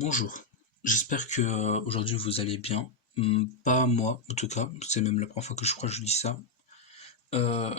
Bonjour, j'espère que aujourd'hui vous allez bien. Pas moi, en tout cas, c'est même la première fois que je crois que je dis ça. Euh,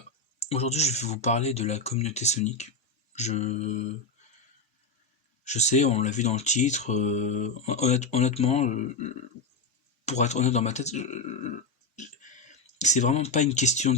Aujourd'hui, je vais vous parler de la communauté Sonic. Je, je sais, on l'a vu dans le titre. Honnêtement, pour être honnête dans ma tête, c'est vraiment pas une question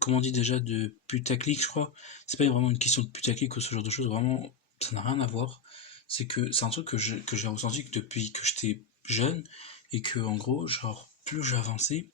comment on dit déjà, de putaclic, je crois. C'est pas vraiment une question de putaclic ou ce genre de choses. Vraiment, ça n'a rien à voir. C'est que c'est un truc que j'ai ressenti que depuis que j'étais jeune et que en gros, genre, plus j'avançais,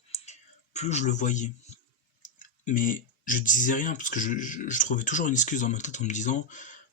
plus je le voyais. Mais je disais rien parce que je trouvais toujours une excuse dans ma tête en me disant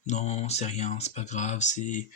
non, c'est rien, c'est pas grave, tu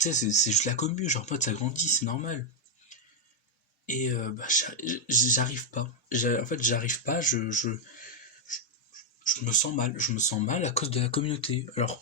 sais, c'est juste la commu, genre pote, ça grandit, c'est normal. Et bah, j'arrive pas. En fait, j'arrive pas, je me sens mal. Je me sens mal à cause de la communauté. Alors,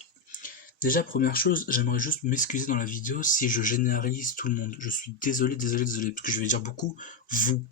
déjà, première chose, j'aimerais juste m'excuser dans la vidéo si je généralise tout le monde. Je suis désolé, désolé, désolé, parce que je vais dire beaucoup vous.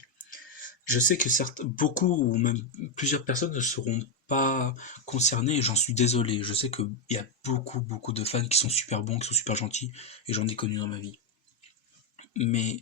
Je sais que certes, beaucoup ou même plusieurs personnes ne seront pas concernées et j'en suis désolé. Je sais qu'il y a beaucoup, beaucoup de fans qui sont super bons, qui sont super gentils et j'en ai connu dans ma vie. Mais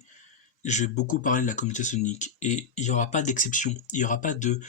je vais beaucoup parler de la communauté Sonic et il n'y aura pas d'exception. Il n'y aura pas de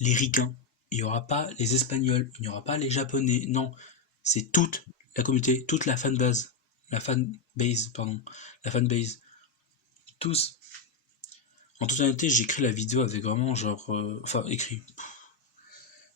les Ricains, il n'y aura pas les Espagnols, il n'y aura pas les Japonais. Non, c'est toute la communauté, toute la fanbase, pardon, la fanbase, tous. En toute honnêteté, j'écris la vidéo avec vraiment genre, enfin écrit.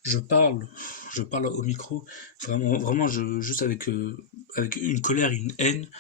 Je parle, je parle au micro, vraiment, vraiment, juste avec une colère, une haine.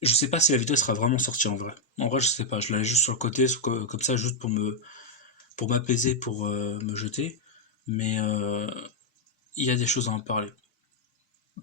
Je sais pas si la vidéo sera vraiment sortie en vrai. En vrai, je sais pas. Je la laisse juste sur le côté, comme ça, juste pour m'apaiser, pour me jeter. Mais il y a des choses à en parler.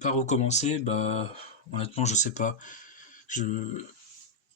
Par où commencer? Bah, honnêtement, je sais pas. Je,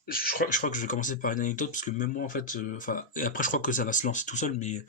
je crois que je vais commencer par une anecdote parce que même moi, en fait, enfin, et après, je crois que ça va se lancer tout seul, mais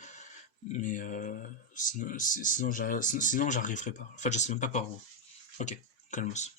sinon, j'arriverai pas. En fait, je sais même pas par où. Ok, calmos.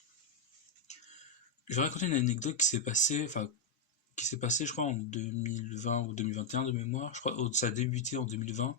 Je vais raconter une anecdote qui s'est passée, je crois, en 2020 ou 2021 de mémoire. Je crois que ça a débuté en 2020.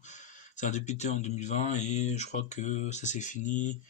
Ça a débuté en 2020 et je crois que ça s'est fini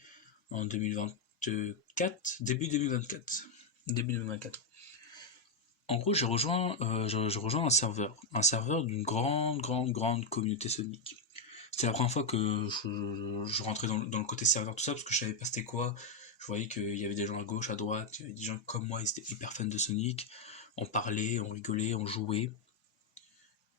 en 2024, début 2024. Début 2024. En gros, j'ai rejoint un serveur d'une grande, grande, grande communauté Sonic. C'était la première fois que je rentrais dans le côté serveur, tout ça, parce que je savais pas c'était quoi. Je voyais qu'il y avait des gens à gauche, à droite, il y avait des gens comme moi, ils étaient hyper fans de Sonic. On parlait, on rigolait, on jouait.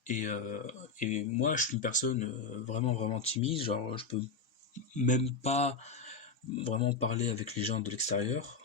Et, euh, et moi, je suis une personne vraiment, vraiment timide. Genre, je peux même pas vraiment parler avec les gens de l'extérieur.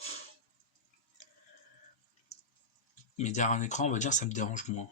Mais derrière un écran, on va dire, ça me dérange moins.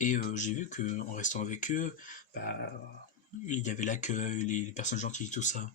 Et j'ai vu que en restant avec eux, bah, il y avait l'accueil, les personnes gentilles, tout ça.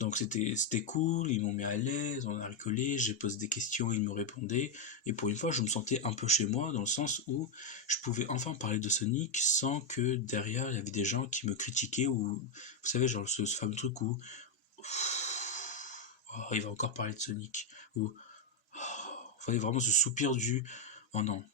Donc c'était cool, ils m'ont mis à l'aise, on a rigolé, j'ai posé des questions, ils me répondaient. Et pour une fois, je me sentais un peu chez moi, dans le sens où je pouvais enfin parler de Sonic sans que derrière, il y avait des gens qui me critiquaient, ou vous savez, genre ce fameux truc où oh, il va encore parler de Sonic, ou vous voyez vraiment ce soupir du oh non.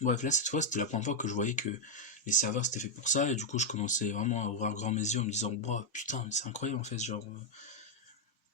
Bref, là, cette fois, c'était la première fois que je voyais que les serveurs c'était fait pour ça, et du coup, je commençais vraiment à ouvrir grand mes yeux en me disant, wow, putain, mais c'est incroyable en fait, genre,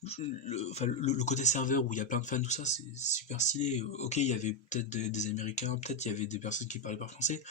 le côté serveur où il y a plein de fans, tout ça, c'est super stylé. Ok, il y avait peut-être des Américains, peut-être il y avait des personnes qui parlaient pas français,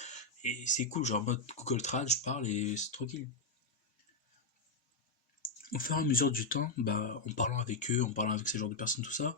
et c'est cool, genre, en mode Google Trad, je parle et c'est tranquille. Au fur et à mesure du temps, bah, en parlant avec eux, en parlant avec ces genres de personnes, tout ça,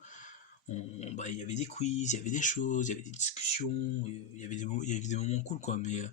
bah, il y avait des quiz, il y avait des choses, il y avait des discussions, il y avait des moments cool, quoi, mais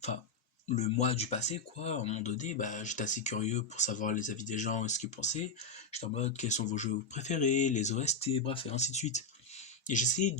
enfin, le mois du passé, quoi, à un moment donné, bah, j'étais assez curieux pour savoir les avis des gens et ce qu'ils pensaient. J'étais en mode, quels sont vos jeux préférés, les OST, bref, et ainsi de suite. Et j'essayais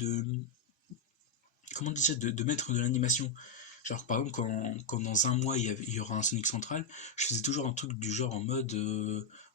comment déjà, de mettre de l'animation. Genre, par exemple, quand dans un mois, il y aura un Sonic Central, je faisais toujours un truc du genre en mode,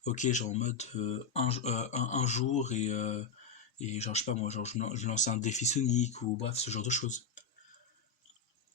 ok, genre en mode un jour et genre, je sais pas moi, genre je lançais un défi Sonic ou bref, ce genre de choses.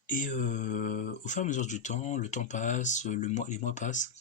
Et au fur et à mesure du temps, le temps passe, les mois passent,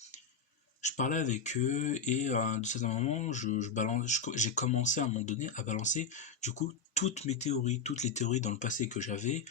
je parlais avec eux et de certains moments, j'ai commencé à un moment donné à balancer du coup toutes mes théories, toutes les théories dans le passé que j'avais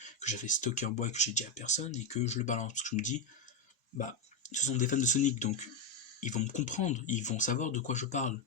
stocké en bois et que j'ai dit à personne et que je le balance parce que je me dis, bah, ce sont des fans de Sonic donc. ils vont me comprendre, ils vont savoir de quoi je parle.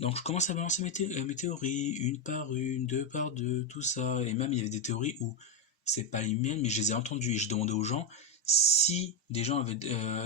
Donc je commence à balancer mes théories, une par une, deux par deux, tout ça. Et même il y avait des théories où c'est pas les miennes, mais je les ai entendues et je demandais aux gens si des gens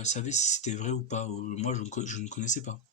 savaient si c'était vrai ou pas. Moi je ne connaissais pas.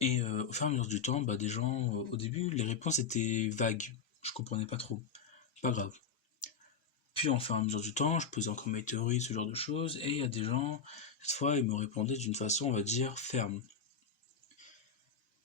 Et au fur et à mesure du temps, bah, des gens, au début, les réponses étaient vagues. Je comprenais pas trop. Pas grave. Puis, au fur et à mesure du temps, je posais encore mes théories, ce genre de choses, et il y a des gens, cette fois, ils me répondaient d'une façon, on va dire, ferme.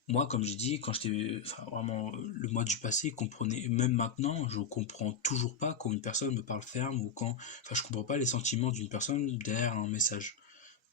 Moi, comme j'ai dit, quand j'étais, enfin, vraiment, le mois du passé, comprenez, même maintenant, je comprends toujours pas quand une personne me parle ferme ou quand, enfin, je comprends pas les sentiments d'une personne derrière un message,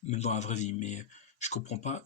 même dans la vraie vie, mais je comprends pas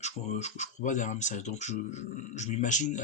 derrière un message, donc je m'imagine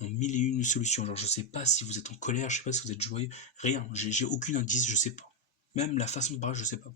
en mille et une solutions, genre je sais pas si vous êtes en colère, je sais pas si vous êtes joyeux, rien, j'ai aucun indice, je sais pas. Même la façon de parler, je sais pas.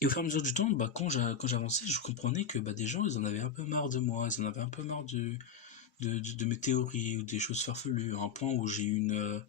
Et au fur et à mesure du temps, bah, quand j'avançais, je comprenais que bah, des gens, ils en avaient un peu marre de moi, ils en avaient un peu marre de mes théories ou des choses farfelues, à un point où j'ai eu euh,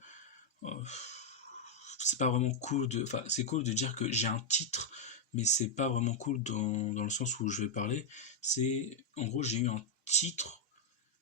c'est pas vraiment cool de. Enfin, c'est cool de dire que j'ai un titre, mais c'est pas vraiment cool dans le sens où je vais parler. C'est. En gros, j'ai eu un titre,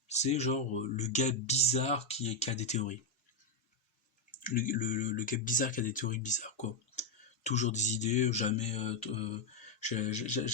c'est genre le gars bizarre qui a des théories. Le gars bizarre qui a des théories bizarres, quoi. Toujours des idées, jamais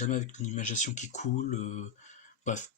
avec une imagination qui coule. Bref,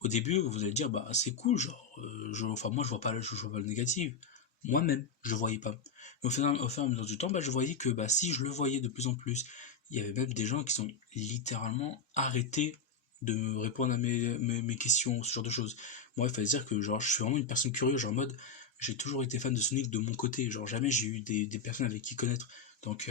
au début, vous allez dire, bah c'est cool, genre, enfin moi je vois pas le négatif. Moi-même, je voyais pas. Mais au fur et à mesure du temps, bah, je voyais que bah, si je le voyais de plus en plus, il y avait même des gens qui sont littéralement arrêtés de me répondre à mes questions, ce genre de choses. Moi, il fallait dire que genre, je suis vraiment une personne curieuse, genre en mode, j'ai toujours été fan de Sonic de mon côté, genre jamais j'ai eu des personnes avec qui connaître. Donc,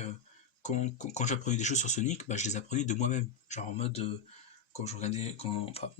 quand j'apprenais des choses sur Sonic, bah, je les apprenais de moi-même. Genre en mode, quand je regardais, enfin,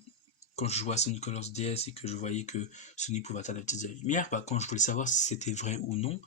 quand je jouais à Sonic Colors DS et que je voyais que Sonic pouvait atteindre la vitesse de la lumière, bah, quand je voulais savoir si c'était vrai ou non,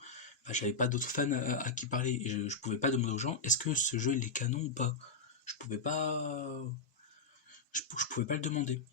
bah, j'avais pas d'autres fans à qui parler. Et je pouvais pas demander aux gens est-ce que ce jeu il est canon ou pas. Je pouvais pas. Je pouvais pas le demander.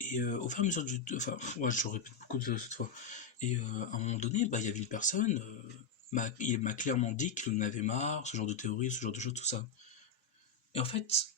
Et au fur et à mesure du. Enfin, ouais, je répète beaucoup de cette fois. Et à un moment donné, bah, il y avait une personne, il m'a clairement dit qu'il en avait marre, ce genre de théorie, ce genre de choses, tout ça. Et en fait,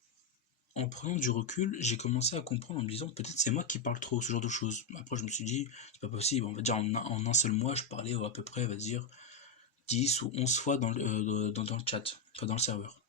en prenant du recul, j'ai commencé à comprendre en me disant peut-être c'est moi qui parle trop, ce genre de choses. Après, je me suis dit, c'est pas possible, on va dire en un seul mois, je parlais à peu près, on va dire, 10 ou 11 fois dans le chat, enfin dans le serveur.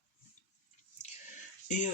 Et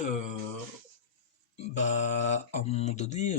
bah, à un moment donné,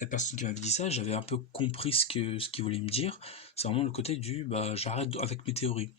la personne qui m'avait dit ça, j'avais un peu compris ce qu'il voulait me dire. C'est vraiment le côté du bah, j'arrête avec mes théories.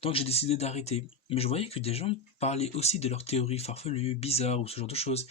Donc j'ai décidé d'arrêter. Mais je voyais que des gens parlaient aussi de leurs théories farfelues, bizarres ou ce genre de choses.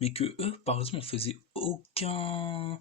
Mais que eux, par exemple, on faisait aucun.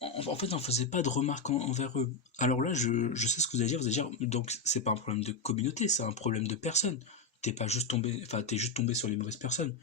En fait, on faisait pas de remarques envers eux. Alors là, je sais ce que vous allez dire. Donc c'est pas un problème de communauté, c'est un problème de personne. T'es pas juste tombé, enfin, t'es juste tombé sur les mauvaises personnes.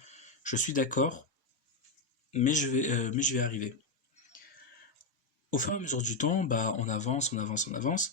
Je suis d'accord, mais je vais arriver. Au fur et à mesure du temps, bah, on avance, on avance, on avance.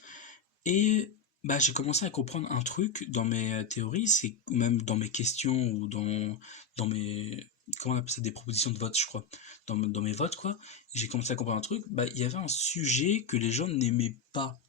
Et bah, j'ai commencé à comprendre un truc dans mes théories, c'est ou même dans mes questions ou dans mes comment on appelle ça des propositions de vote, je crois, dans mes votes quoi. J'ai commencé à comprendre un truc. Bah, il y avait un sujet que les gens n'aimaient pas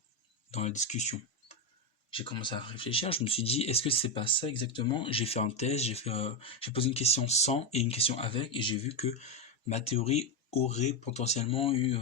dans la discussion. J'ai commencé à réfléchir. Je me suis dit, est-ce que c'est pas ça exactement? J'ai fait un test, j'ai posé une question sans et une question avec, et j'ai vu que ma théorie aurait potentiellement eu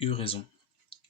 raison.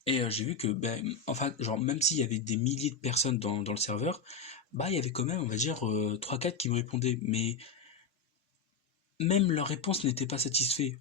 Et j'ai vu que, ben, enfin, genre, même s'il y avait des milliers de personnes dans le serveur, bah, il y avait quand même, on va dire, 3-4 qui me répondaient. Mais même leur réponse n'était pas satisfaite.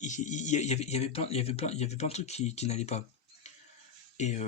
Il y avait plein de trucs qui n'allaient pas. Et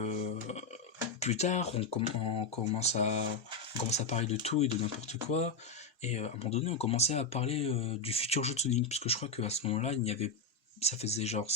plus tard, on commence à parler de tout et de n'importe quoi. Et à un moment donné, on commençait à parler du futur jeu de Sonic. Parce que je crois qu'à ce moment-là, il n'y avait. Ça faisait genre.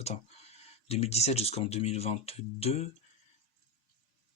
Attends. 2017 jusqu'en 2022.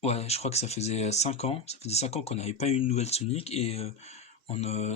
Ouais, je crois que ça faisait 5 ans. Ça faisait 5 ans qu'on n'avait pas eu une nouvelle Sonic et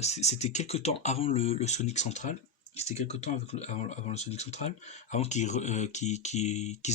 c'était quelques temps avant le Sonic Central. C'était quelques temps avant le Sonic Central, avant qu'ils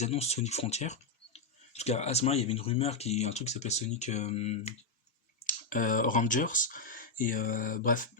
annoncent Sonic Frontier. Parce qu'à ce moment-là, il y avait une rumeur, un truc qui s'appelait Sonic Rangers. Et bref.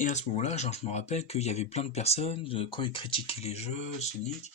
Et à ce moment-là, genre, je me rappelle qu'il y avait plein de personnes, quand ils critiquaient les jeux, Sonic,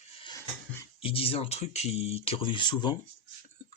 ils disaient un truc qui revenait souvent,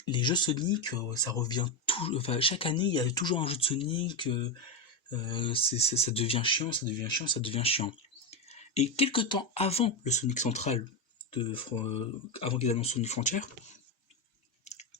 les jeux Sonic, ça revient tout, enfin, chaque année, il y avait toujours un jeu de Sonic, ça devient chiant, ça devient chiant, ça devient chiant. Et quelques temps avant le Sonic Central, avant qu'il annonce Sonic Frontier,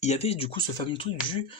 il y avait du coup ce fameux truc du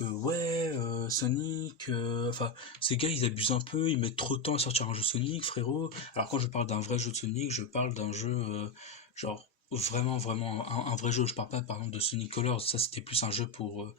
ouais, Sonic, enfin, ces gars ils abusent un peu, ils mettent trop de temps à sortir un jeu Sonic, frérot. Alors quand je parle d'un vrai jeu de Sonic, je parle d'un jeu genre vraiment, vraiment un vrai jeu. Je parle pas par exemple de Sonic Colors, ça c'était plus un jeu pour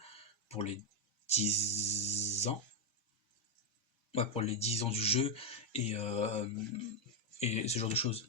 les 10 ans. Ouais, pour les 10 ans du jeu et, euh, et ce genre de choses.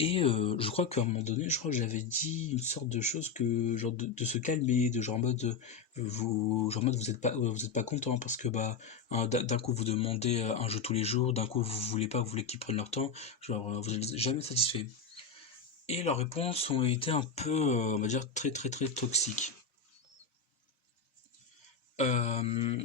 Et je crois qu'à un moment donné, je crois que j'avais dit une sorte de chose que genre de se calmer, de genre en mode vous êtes pas content parce que bah d'un coup vous demandez un jeu tous les jours, d'un coup vous voulez pas, vous voulez qu'ils prennent leur temps, genre vous êtes jamais satisfait. Et leurs réponses ont été un peu, on va dire très très très toxiques. Euh,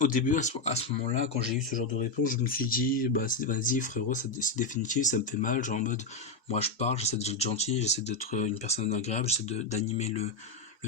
Au début, à ce moment-là, quand j'ai eu ce genre de réponse, je me suis dit, bah vas-y frérot, c'est définitif, ça me fait mal, genre en mode, moi je parle, j'essaie d'être gentil, j'essaie d'être une personne agréable, d'animer le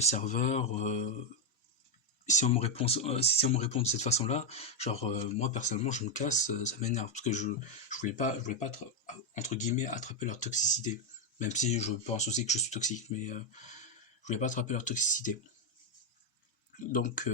serveur. Si on me répond de cette façon-là, genre moi personnellement je me casse, ça m'énerve parce que je voulais pas entre guillemets attraper leur toxicité, même si je pense aussi que je suis toxique, mais je voulais pas attraper leur toxicité. Donc,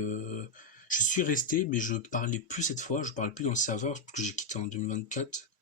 je suis resté, mais je parlais plus cette fois, je parlais plus dans le serveur, parce que j'ai quitté en 2024.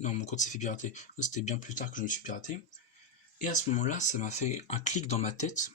Non, mon compte s'est fait pirater. C'était bien plus tard que je me suis piraté. Et à ce moment-là, ça m'a fait un clic dans ma tête.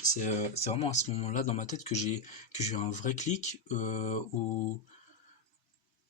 C'est vraiment à ce moment-là dans ma tête que j'ai eu un vrai clic où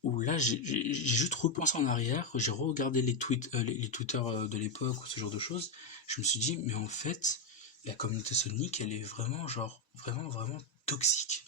là j'ai juste repensé en arrière, j'ai regardé les Twitter de l'époque ou ce genre de choses. Je me suis dit mais en fait la communauté Sonic elle est vraiment genre vraiment vraiment toxique.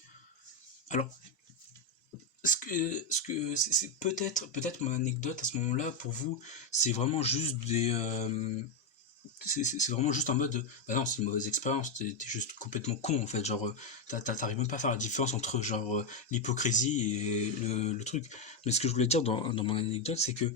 Alors c'est peut-être mon anecdote à ce moment-là pour vous, c'est vraiment juste c'est vraiment juste en mode bah non c'est une mauvaise expérience, t'es juste complètement con en fait, genre t'arrives même pas à faire la différence entre genre l'hypocrisie et le truc. Mais ce que je voulais dire dans mon anecdote c'est que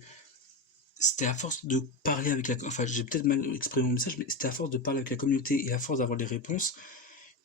c'était à force de parler avec la, enfin j'ai peut-être mal exprimé mon message, mais c'était à force de parler avec la communauté et à force d'avoir des réponses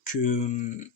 que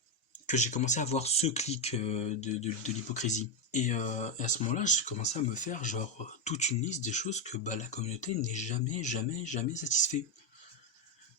que j'ai commencé à avoir ce clic de l'hypocrisie. Et à ce moment-là, j'ai commencé à me faire genre toute une liste des choses que bah, la communauté n'est jamais, jamais, jamais satisfait.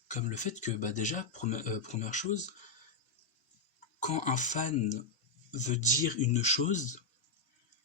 Comme le fait que bah, déjà, première chose, quand un fan veut dire une chose,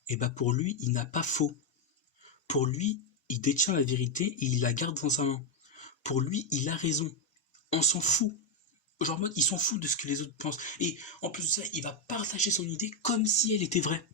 et bah pour lui, il n'a pas faux. Pour lui, il détient la vérité et il la garde dans sa main. Pour lui, il a raison. On s'en fout. Genre en mode, il s'en fout de ce que les autres pensent. Et en plus de ça, il va partager son idée comme si elle était vraie.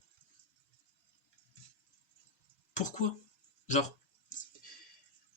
Pourquoi? Genre,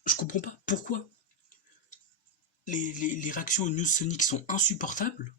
je comprends pas. Pourquoi les réactions aux news Sonic sont insupportables?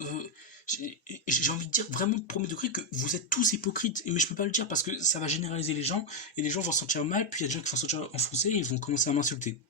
Euh, j'ai envie de dire vraiment premier degré que vous êtes tous hypocrites. Mais je peux pas le dire parce que ça va généraliser les gens et les gens vont se sentir mal. Puis il y a des gens qui vont se sentir enfoncés et ils vont commencer à m'insulter.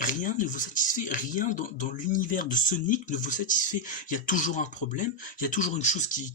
Rien ne vous satisfait, rien dans l'univers de Sonic ne vous satisfait. Il y a toujours un problème, il y a toujours une chose qui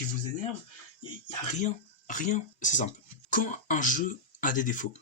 vous énerve. Il n'y a rien, rien. C'est simple. Quand un jeu a des défauts,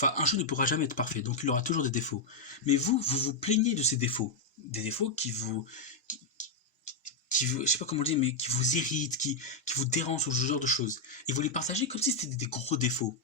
enfin, un jeu ne pourra jamais être parfait, donc il aura toujours des défauts. Mais vous vous plaignez de ces défauts. Des défauts qui, je sais pas comment le dire, mais qui vous irritent, qui vous dérangent, ce genre de choses. Et vous les partagez comme si c'était des gros défauts.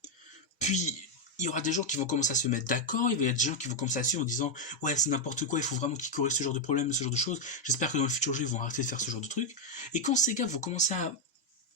Puis, il y aura des gens qui vont commencer à se mettre d'accord, il y a des gens qui vont commencer à suivre en disant ouais c'est n'importe quoi, il faut vraiment qu'ils corrigent ce genre de problème, ce genre de choses, j'espère que dans le futur jeu ils vont arrêter de faire ce genre de trucs. Et quand ces gars vont commencer à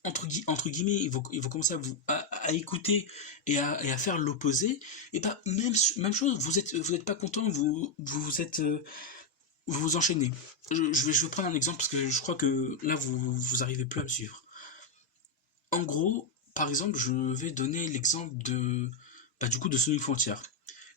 entre guillemets, ils vont commencer à écouter et à faire l'opposé, et bah même chose, vous êtes pas content, vous êtes vous vous enchaînez. Je vais prendre un exemple parce que je crois que là vous arrivez plus à me suivre. En gros, par exemple, je vais donner l'exemple de bah, du coup de Sonic Frontier.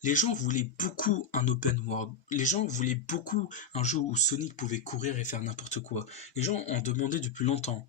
Les gens voulaient beaucoup un open world. Les gens voulaient beaucoup un jeu où Sonic pouvait courir et faire n'importe quoi. Les gens en demandaient depuis longtemps.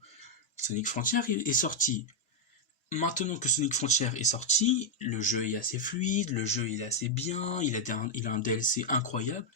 Sonic Frontier est sorti. Maintenant que Sonic Frontier est sorti, le jeu est assez fluide, le jeu est assez bien, il a un DLC incroyable.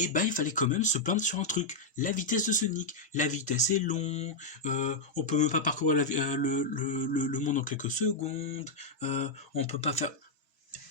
Et bah il fallait quand même se plaindre sur un truc, la vitesse de Sonic. La vitesse est long, on peut même pas parcourir le monde en quelques secondes, on peut pas faire.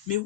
Mais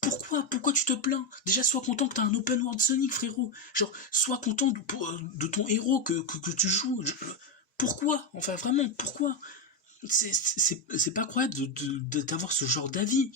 Pourquoi tu te plains? Déjà, sois content que t'as un open world Sonic, frérot. Genre, sois content de ton héros que tu joues. Pourquoi? Enfin, vraiment, pourquoi? C'est pas croyable d'avoir ce genre d'avis.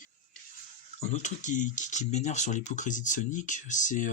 Un autre truc qui m'énerve sur l'hypocrisie de Sonic, c'est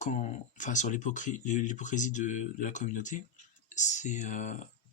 enfin, sur l'hypocrisie de la communauté, c'est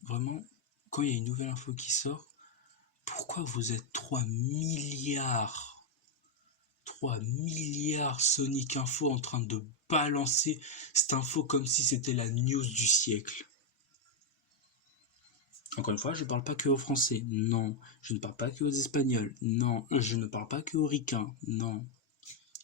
vraiment quand il y a une nouvelle info qui sort, pourquoi vous êtes 3 milliards Sonic Info en train de balancer cette info comme si c'était la news du siècle. Encore une fois, je ne parle pas que aux Français, non. Je ne parle pas que aux Espagnols, non. Je ne parle pas que aux Ricains, non.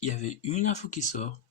Il y avait une info qui sort,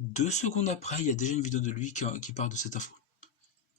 2 secondes après, il y a déjà une vidéo de lui qui parle de cette info.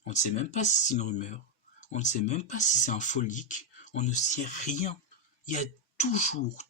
On ne sait même pas si c'est une rumeur, on ne sait même pas si c'est un faux leak, on ne sait rien. Il y a toujours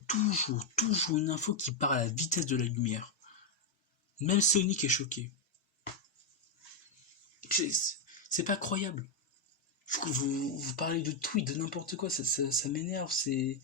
une info qui part à la vitesse de la lumière. Même Sonic est choqué. C'est pas croyable. Vous parlez de tout et de n'importe quoi, ça m'énerve, je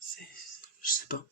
sais pas.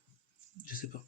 Je sais pas.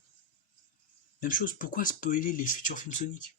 Même chose, pourquoi spoiler les futurs films Sonic?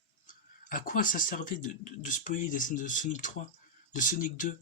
À quoi ça servait de spoiler des scènes de Sonic 3, de Sonic 2?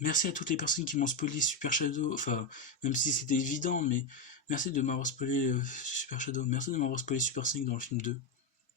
Merci à toutes les personnes qui m'ont spoilé Super Shadow, enfin, même si c'était évident, mais merci de m'avoir spoilé Super Shadow, merci de m'avoir spoilé Super Sonic dans le film 2.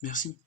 Merci.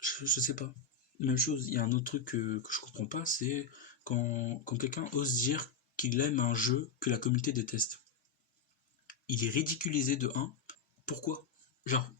Je sais pas. Même chose, il y a un autre truc que je comprends pas, c'est quand quelqu'un ose dire qu'il aime un jeu que la communauté déteste. Il est ridiculisé de 1. Pourquoi? Genre,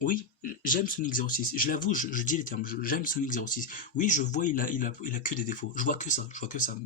oui, j'aime Sonic 06. Je l'avoue, je dis les termes. J'aime Sonic 06. Oui, je vois, il a que des défauts. Je vois que ça. Je vois que ça.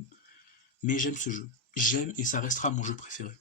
Mais j'aime ce jeu. J'aime et ça restera mon jeu préféré.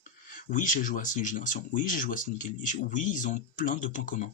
Oui, j'ai joué à Sonic Génération. Oui, j'ai joué à Sonic Unleashed. Oui, ils ont plein de points communs.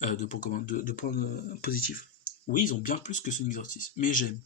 De points positifs. Oui, ils ont bien plus que Sonic 06. Mais j'aime.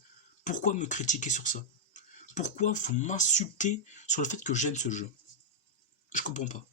Pourquoi me critiquer sur ça? Pourquoi vous m'insultez sur le fait que j'aime ce jeu? Je comprends pas.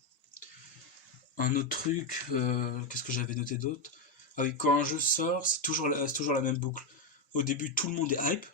Un autre truc, qu'est-ce que j'avais noté d'autre? Ah oui, quand un jeu sort, c'est toujours la même boucle. Au début, tout le monde est hype.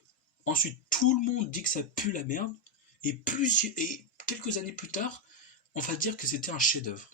Ensuite, tout le monde dit que ça pue la merde. Et quelques années plus tard, on va dire que c'était un chef-d'œuvre.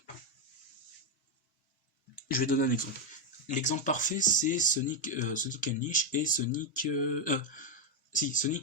Je vais donner un exemple. L'exemple parfait, c'est Sonic Unleashed et Sonic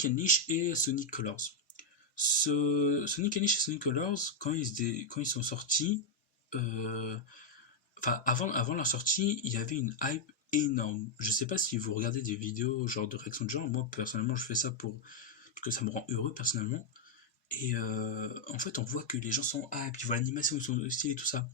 Unleashed et Sonic Colors. Sonic Unleashed et Sonic Colors, quand ils sont sortis, euh, enfin avant leur sortie, il y avait une hype énorme. Je sais pas si vous regardez des vidéos genre de réaction de genre. Moi personnellement, je fais ça parce que ça me rend heureux personnellement. Et en fait, on voit que les gens sont hype, ils voient l'animation, ils sont stylés et tout ça.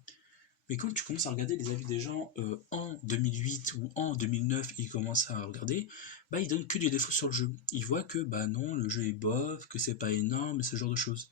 Mais quand tu commences à regarder les avis des gens en 2008 ou en 2009, ils commencent à regarder, bah ils donnent que des défauts sur le jeu. Ils voient que bah non, le jeu est bof, que c'est pas énorme, ce genre de choses.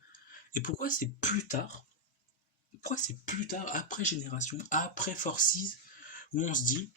Et pourquoi c'est plus tard, après Génération, après Forces, où on se dit,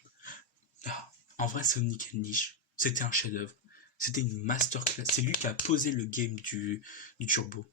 ah, en vrai Sonic Unleashed, c'était un chef-d'œuvre, c'était une masterclass, c'est lui qui a posé le game du turbo.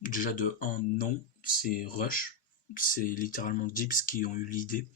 Déjà de un non, c'est Rush, c'est littéralement Dips qui ont eu l'idée.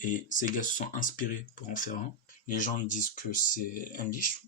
Et ces gars se sont inspirés pour en faire un. Les gens ils disent que c'est Unleashed.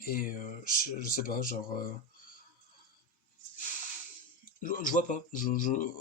Et je sais pas, genre. Je vois pas.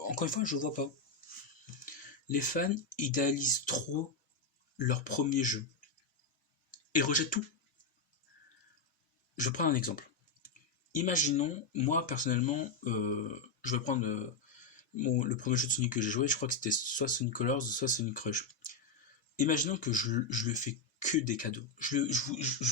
Encore une fois, je vois pas. Les fans idéalisent trop leur premier jeu et rejettent tout. Je prends un exemple. Imaginons, moi personnellement, je vais prendre le premier jeu de Sonic que j'ai joué, je crois que c'était soit Sonic Colors, soit Sonic Rush. Imaginons que je le fais que des cadeaux. Je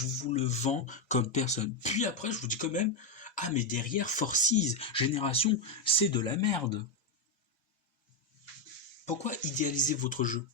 vous le vends comme personne. Puis après, je vous dis quand même, ah mais derrière, Forces, Génération, c'est de la merde. Pourquoi idéaliser votre jeu?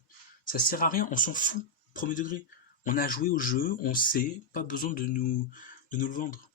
Ça sert à rien, on s'en fout, premier degré. On a joué au jeu, on sait, pas besoin de nous le vendre.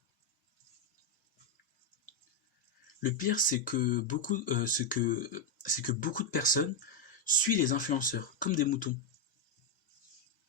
Le pire, c'est que beaucoup de personnes suivent les influenceurs comme des moutons.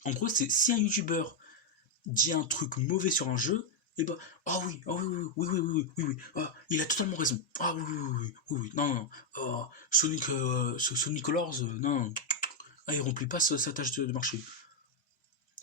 En gros, c'est si un youtubeur dit un truc mauvais sur un jeu, et bah, ah oui, ah oui, ah, il a totalement raison. Ah oui, non, oh, Sonic Colors, non, ah, il remplit pas sa tâche de marché.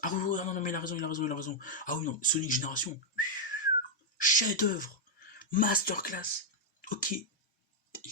Ah oui, non, mais il a raison. Ah oui, non, Sonic Génération, chef-d'œuvre, masterclass. Ok,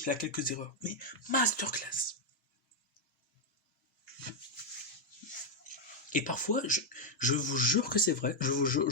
il a quelques erreurs, mais masterclass. Et parfois, je vous jure que c'est vrai, je vous jure,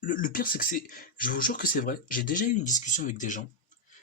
le pire c'est que c'est, je vous jure que c'est vrai, j'ai déjà eu une discussion avec des gens,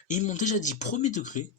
et ils m'ont déjà dit premier degré,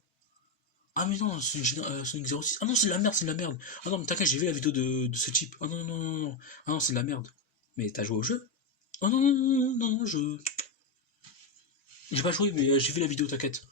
ah mais non, Sonic 06, ah non c'est de la merde, c'est de la merde, ah non mais t'inquiète, j'ai vu la vidéo de ce type, ah non non non non, ah non c'est de la merde, mais t'as joué au jeu? Ah non non non non non, j'ai pas joué mais j'ai vu la vidéo, t'inquiète,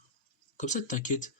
comme ça t'inquiète,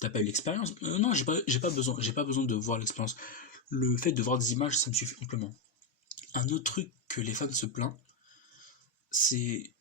t'as pas eu l'expérience? Non, j'ai pas besoin de voir l'expérience, le fait de voir des images ça me suffit amplement. Un autre truc que les fans se plaignent, c'est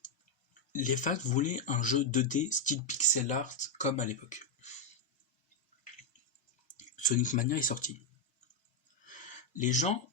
les fans voulaient un jeu 2D style pixel art comme à l'époque. Sonic Mania est sorti. Les gens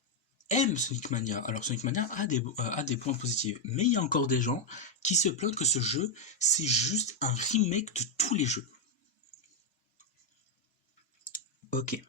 aiment Sonic Mania. Alors Sonic Mania a des points positifs, mais il y a encore des gens qui se plaignent que ce jeu, c'est juste un remake de tous les jeux. Ok.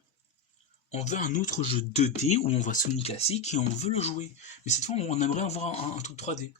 On veut un autre jeu 2D où on voit Sonic classique et on veut le jouer. Mais cette fois, on aimerait avoir un truc 3D.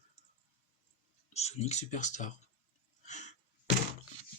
Sonic Superstar.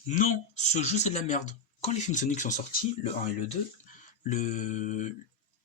Non, ce jeu c'est de la merde. Quand les films Sonic sont sortis, le 1 et le 2,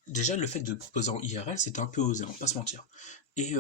déjà le fait de proposer en IRL c'était un peu osé, on va pas se mentir. Et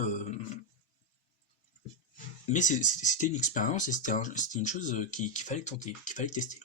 mais c'était une expérience et c'était une chose qu'il fallait tenter, qu'il fallait tester.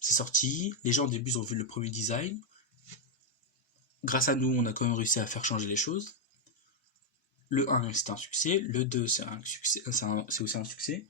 C'est sorti, les gens au début ont vu le premier design. Grâce à nous, on a quand même réussi à faire changer les choses. Le 1 c'est un succès, le 2 c'est un succès, c'est aussi un succès.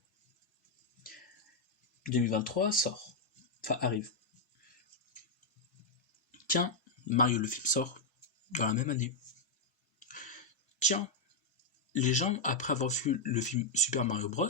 2023 sort, enfin arrive. Tiens, Mario le film sort dans la même année. Tiens, les gens, après avoir vu le film Super Mario Bros,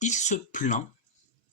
ils se plaignent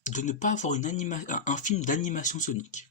de ne pas avoir un film d'animation Sonic.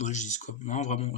Ouais, je dis quoi? Non, vraiment,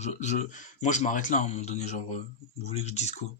moi je m'arrête là à un moment donné, genre, vous voulez que je dise quoi?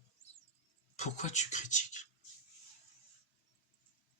Pourquoi tu critiques?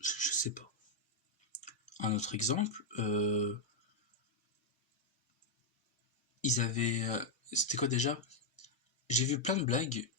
Je sais pas. Un autre exemple, ils avaient... c'était quoi déjà? J'ai vu plein de blagues.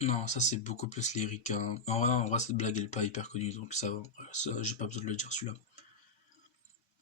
Non, ça c'est beaucoup plus lyrique. Hein. En vrai, cette blague elle est pas hyper connue, donc ça j'ai pas besoin de le dire celui-là.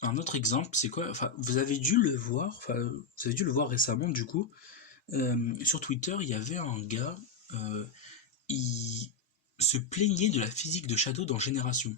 Un autre exemple, c'est quoi? Enfin, vous avez dû le voir, enfin, vous avez dû le voir récemment du coup. Sur Twitter, il y avait un gars, il se plaignait de la physique de Shadow dans Génération.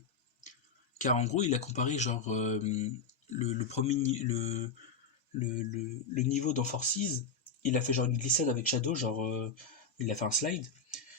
Car en gros, il a comparé genre le premier le niveau dans Forces, il a fait genre une glissade avec Shadow, genre il a fait un slide.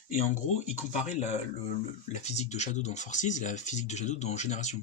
Et en gros, il comparait la physique de Shadow dans Forces et la physique de Shadow dans Génération.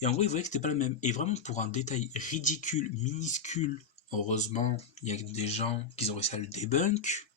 Et en gros, il voyait que c'était pas le même. Et vraiment, pour un détail ridicule, minuscule, heureusement, il y a des gens qui ont réussi à le debunk,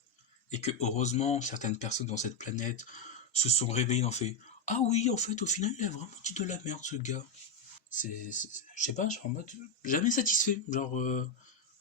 et que heureusement, certaines personnes dans cette planète se sont réveillées et ont fait ah oui, en fait, au final, il a vraiment dit de la merde, ce gars. Je sais pas, genre en mode jamais satisfait, genre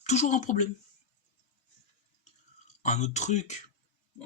toujours un problème. Un autre truc,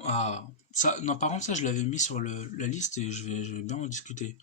ah, ça, non, par contre, ça, je l'avais mis sur la liste et je vais bien en discuter.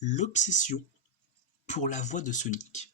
L'obsession pour la voix de Sonic.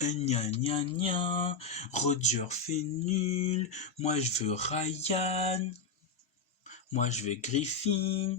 Gna gna gna, Roger fait nul, moi je veux Ryan, moi je veux Griffin.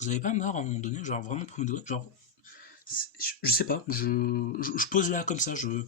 Vous avez pas marre à un moment donné, genre vraiment premier degré, genre, je sais pas, je pose là comme ça, je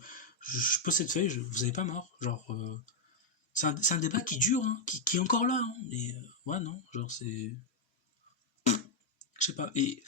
pose cette feuille, vous avez pas marre, genre, c'est un débat qui dure, hein, qui est encore là, hein, mais ouais non, genre c'est, je sais pas, et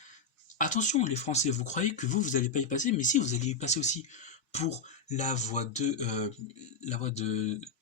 attention, les Français, vous croyez que vous allez pas y passer, mais si, vous allez y passer aussi pour la voix de,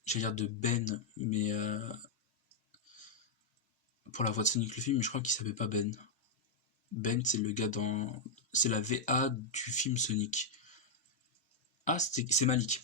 j'allais dire de Ben, mais pour la voix de Sonic le film, mais je crois qu'il s'appelle pas Ben. Ben, c'est le gars dans, c'est la VA du film Sonic. Ah, c'est Malik.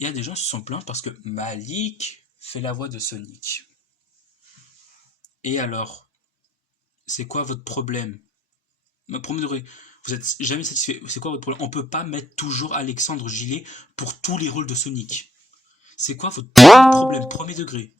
Il y a des gens qui se sont plaints parce que Malik fait la voix de Sonic. Et alors, c'est quoi votre problème? Premier degré, vous êtes jamais satisfait. C'est quoi votre problème? On peut pas mettre toujours Alexandre Gillet pour tous les rôles de Sonic. C'est quoi votre problème? Premier degré.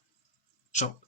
Genre,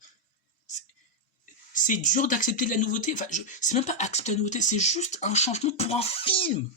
c'est dur d'accepter de la nouveauté. Enfin, c'est même pas accepter la nouveauté, c'est juste un changement pour un film.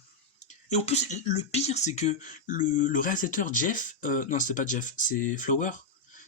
Et en plus, le pire, c'est que le réalisateur Jeff, non, c'est pas Jeff, c'est Flower,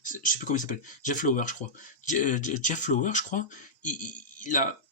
je sais plus comment il s'appelle, Jeff Flower, je crois. Jeff Flower, je crois, il a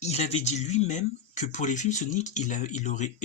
il avait dit lui-même que pour les films Sonic, il aurait,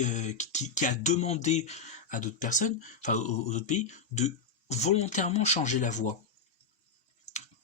qui a demandé à d'autres personnes, enfin aux autres pays, de volontairement changer la voix.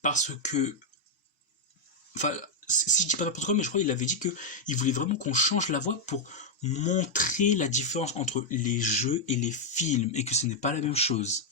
Parce que, enfin, si je dis pas n'importe quoi, mais je crois qu'il avait dit que il voulait vraiment qu'on change la voix pour montrer la différence entre les jeux et les films, et que ce n'est pas la même chose.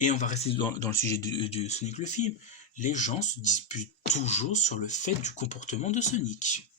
Et on va rester dans le sujet de Sonic le film. Les gens se disputent toujours sur le fait du comportement de Sonic.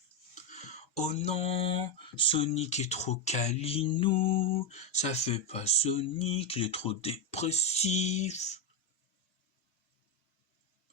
Oh non, Sonic est trop câlinou, ça fait pas Sonic, il est trop dépressif.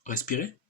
Respirez.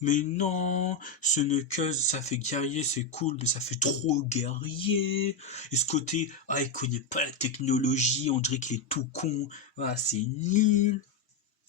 Mais non, ce n'est que ça fait guerrier, c'est cool, mais ça fait trop guerrier. Et ce côté, ah, il connaît pas la technologie, on dirait qu'il est tout con, ah, c'est nul.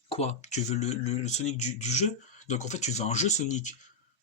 Quoi? Tu veux le Sonic du jeu? Donc en fait, tu veux un jeu Sonic.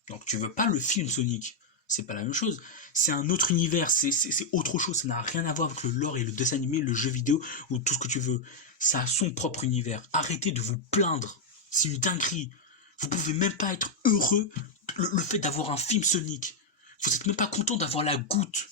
Donc tu veux pas le film Sonic. C'est pas la même chose. C'est un autre univers, c'est autre chose. Ça n'a rien à voir avec le lore et le dessin animé, le jeu vidéo ou tout ce que tu veux. Ça a son propre univers. Arrêtez de vous plaindre. C'est une dinguerie. Vous pouvez même pas être heureux le fait d'avoir un film Sonic. Vous êtes même pas content d'avoir la goutte.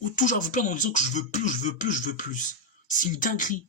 Ou toujours vous plaindre en disant que je veux plus, je veux plus, je veux plus. C'est une dinguerie.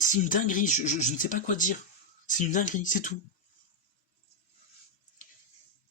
C'est une dinguerie. Je ne sais pas quoi dire. C'est une dinguerie, c'est tout.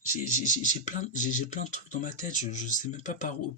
J'ai plein de trucs dans ma tête, je sais même pas par où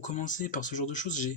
commencer, par ce genre de choses,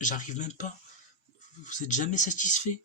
j'arrive même pas. Vous êtes jamais satisfait.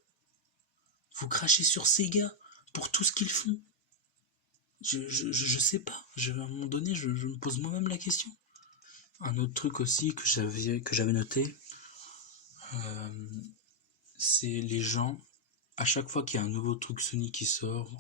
Vous crachez sur ces gars pour tout ce qu'ils font. Je sais pas. À un moment donné, je me pose moi-même la question. Un autre truc aussi que j'avais noté, euh, c'est les gens, à chaque fois qu'il y a un nouveau truc Sony qui sort,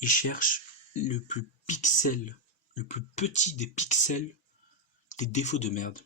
ils cherchent le plus pixel, le plus petit des pixels, des défauts de merde.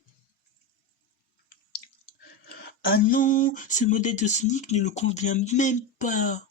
Ah non, ce modèle de Sonic ne le convient même pas.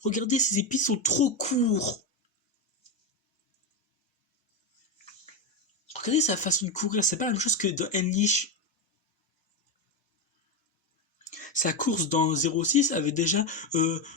Regardez, ses épis sont trop courts. Regardez sa façon de courir, c'est pas la même chose que dans Unleash. Sa course dans 06 avait déjà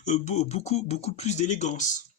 beaucoup plus d'élégance.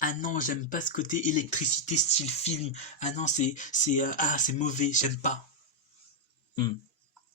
Ah non, j'aime pas ce côté électricité style film. Ah non, c'est mauvais, j'aime pas. Hmm,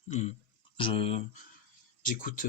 hmm. Je j'écoute,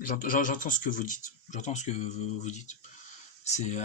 j'entends ce que vous dites. J'entends ce que vous dites. C'est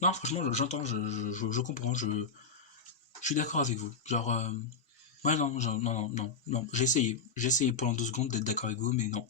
non, franchement, j'entends, je comprends, je suis d'accord avec vous. Genre, ouais, non, non. J'ai essayé pendant 2 secondes d'être d'accord avec vous, mais non,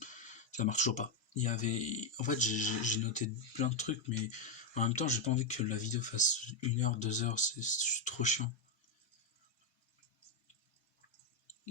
ça marche toujours pas. En fait, j'ai noté plein de trucs, mais en même temps, j'ai pas envie que la vidéo fasse 1 heure, 2 heures, c'est trop chiant.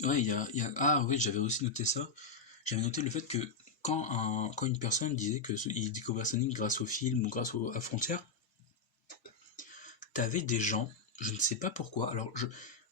Ouais, ah oui, j'avais aussi noté ça. J'avais noté le fait que quand une personne disait que il découvrait Sonic grâce au film ou à Frontières, t'avais des gens, je ne sais pas pourquoi,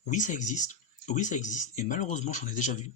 oui oui ça existe, et malheureusement j'en ai déjà vu,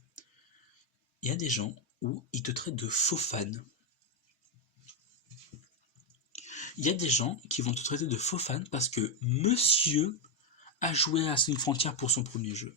il y a des gens où ils te traitent de faux fans. Il y a des gens qui vont te traiter de faux fan parce que monsieur a joué à Sonic Frontier pour son premier jeu.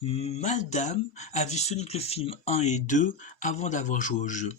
Madame a vu Sonic le film 1 et 2 avant d'avoir joué au jeu.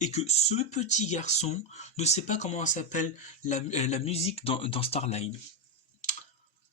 Et que ce petit garçon ne sait pas comment s'appelle la musique dans Starline.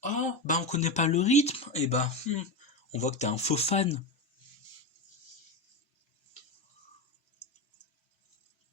Oh, bah on connaît pas le rythme. Et bah, on voit que t'es un faux fan.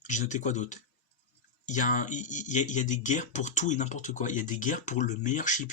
J'ai noté quoi d'autre? Il y a des guerres pour tout et n'importe quoi. Il y a des guerres pour le meilleur chip.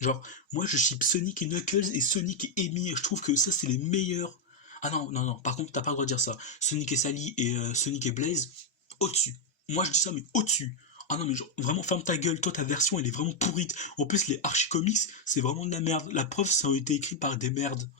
Genre, moi je ship Sonic et Knuckles et Sonic et Amy. Je trouve que ça c'est les meilleurs. Ah non, non, non, par contre t'as pas le droit de dire ça. Sonic et Sally et Sonic et Blaze, au-dessus. Moi je dis ça, mais au-dessus. Ah non, mais genre, vraiment ferme ta gueule, toi ta version elle est vraiment pourrite. En plus, les Archie Comics, c'est vraiment de la merde. La preuve, ça a été écrit par des merdes.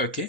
Ok.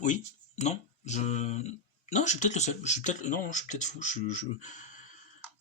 Oui. Non. Non, je suis peut-être le seul. Je suis peut-être. Non, je suis peut-être fou. Je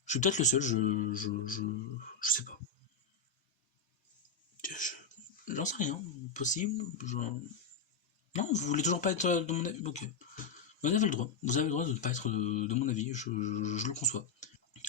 suis peut-être le seul. Je sais pas. J'en sais rien. Possible. Non, vous voulez toujours pas être de mon avis. Ok. Vous avez le droit. Vous avez le droit de ne pas être de mon avis. Je le conçois.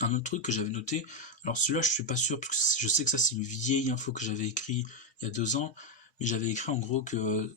Un autre truc que j'avais noté. Alors celui-là, je suis pas sûr parce que je sais que ça c'est une vieille info que j'avais écrit il y a 2 ans. mais j'avais écrit en gros que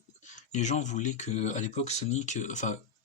les gens voulaient que, à l'époque,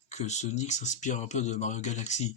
que Sonic s'inspire un peu de Mario Galaxy.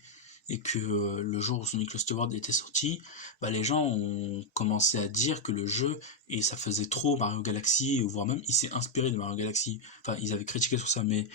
Et que le jour où Sonic Lost World était sorti, bah, les gens ont commencé à dire que le jeu, et ça faisait trop Mario Galaxy, voire même il s'est inspiré de Mario Galaxy. Enfin, ils avaient critiqué sur ça, mais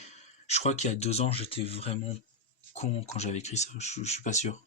je crois qu'il y a 2 ans, j'étais vraiment con quand j'avais écrit ça, je suis pas sûr.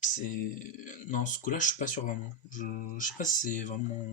C'est. Non, ce coup-là, je suis pas sûr vraiment. Je sais pas si c'est vraiment.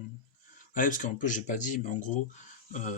Ouais, parce qu'en plus, j'ai pas dit, mais en gros,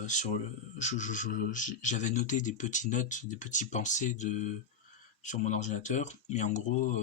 sur le. J'avais noté des petites notes, des petits pensées sur mon ordinateur, mais en gros,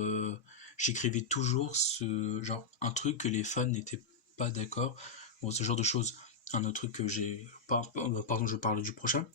j'écrivais toujours genre, un truc que les fans n'étaient pas d'accord. Bon, ce genre de choses. Un autre truc que j'ai. Pardon, je parle du prochain.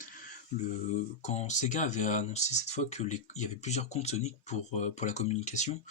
Quand Sega avait annoncé cette fois il y avait plusieurs comptes Sonic pour la communication,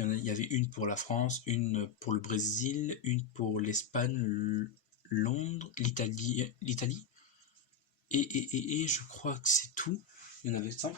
il y avait une pour la France, une pour le Brésil, une pour l'Espagne, Londres, l'Italie, et je crois que c'est tout. Il y en avait 5.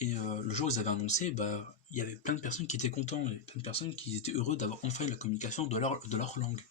Et le jour où ils avaient annoncé, bah, il y avait plein de personnes qui étaient contents, et plein de personnes qui étaient heureux d'avoir enfin la communication de leur langue.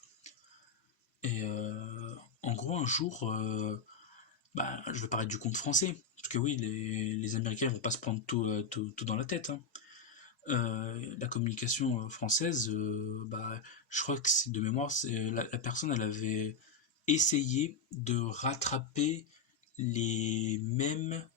Et en gros, un jour, bah, je vais parler du compte français, parce que oui, les Américains vont pas se prendre tout dans la tête, hein. La communication française, bah, je crois que c'est de mémoire, la personne, elle avait essayé de rattraper les mêmes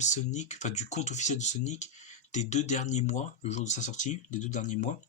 Sonic, enfin du compte officiel de Sonic des 2 derniers mois, le jour de sa sortie, des 2 derniers mois,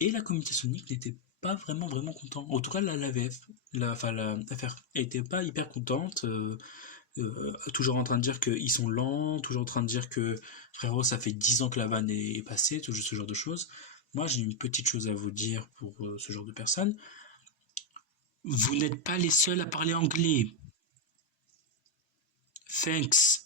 et la communauté Sonic n'était pas vraiment vraiment content. En tout cas, la VF, enfin la FR, elle était pas hyper contente. Toujours en train de dire qu'ils sont lents, toujours en train de dire que frérot, ça fait 10 ans que la vanne est passée, tout ce genre de choses. Moi, j'ai une petite chose à vous dire pour ce genre de personnes. Vous n'êtes pas les seuls à parler anglais. Thanks.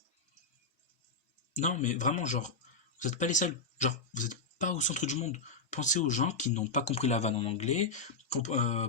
Non, mais vraiment, genre, vous n'êtes pas les seuls. Genre, vous n'êtes pas au centre du monde. Pensez aux gens qui n'ont pas compris la vanne en anglais.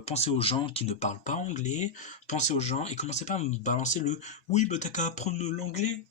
Pensez aux gens qui ne parlent pas anglais. Pensez aux gens et commencez pas à me balancer le oui, bah t'as qu'à apprendre l'anglais.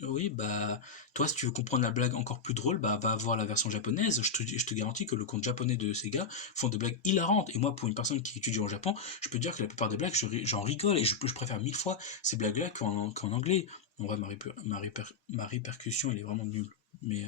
Oui, bah, toi, si tu veux comprendre la blague encore plus drôle, bah, va voir la version japonaise. Je te garantis que le compte japonais de Sega font des blagues hilarantes. Et moi, pour une personne qui étudie au Japon, je peux dire que la plupart des blagues, j'en rigole et je préfère 1000 fois ces blagues-là qu'en anglais. En vrai, ma répercussion, elle est vraiment nulle. Mais,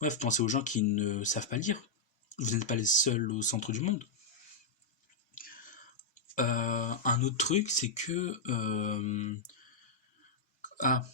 bref, pensez aux gens qui ne savent pas lire. Vous n'êtes pas les seuls au centre du monde. Un autre truc, c'est que. Ah,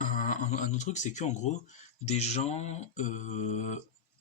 un autre truc, c'est que en gros, des gens,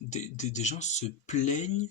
des gens se plaignent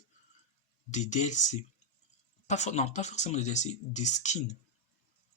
des DLC. Non, pas forcément des DLC, des skins.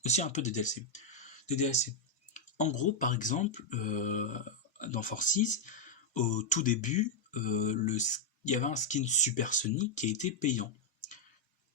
Aussi un peu des DLC. Des DLC. En gros, par exemple, dans Forces, au tout début, il y avait un skin Super Sonic qui a été payant.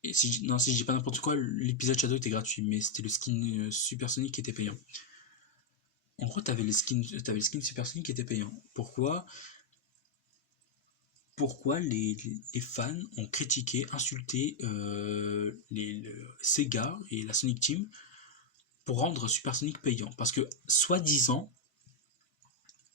Et non, si je dis pas n'importe quoi, l'épisode Shadow était gratuit, mais c'était le skin Super Sonic qui était payant. En gros, t'avais le skin Super Sonic qui était payant. Pourquoi les fans ont critiqué, insulté le Sega et la Sonic Team pour rendre Super Sonic payant. Parce que, soi-disant,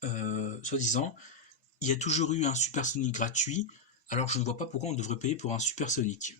il y a toujours eu un Super Sonic gratuit, alors je ne vois pas pourquoi on devrait payer pour un Super Sonic.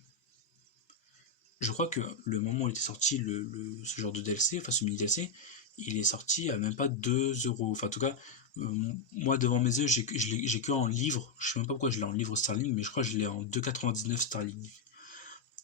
Je crois que le moment où il était sorti ce genre de DLC, enfin ce mini DLC, il est sorti à même pas 2 euros. Enfin, en tout cas, moi devant mes yeux, j'ai que en livre. Je sais même pas pourquoi je l'ai en livre sterling, mais je crois que je l'ai en 2,99 sterling.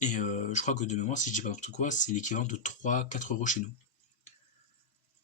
Et je crois que de mémoire, si je dis pas n'importe quoi, c'est l'équivalent de 3-4 € chez nous.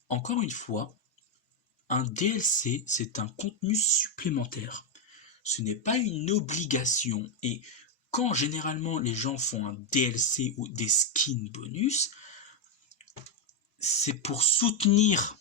Encore une fois, un DLC, c'est un contenu supplémentaire. Ce n'est pas une obligation. Et quand généralement les gens font un DLC ou des skins bonus, c'est pour soutenir.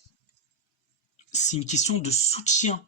C'est une question de soutien.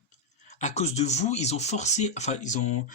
À cause de vous, ils ont forcé. Enfin, ils ont.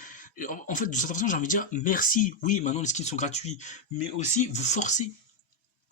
En fait, de cette façon, j'ai envie de dire merci. Oui, maintenant les skins sont gratuits. Mais aussi, vous forcez.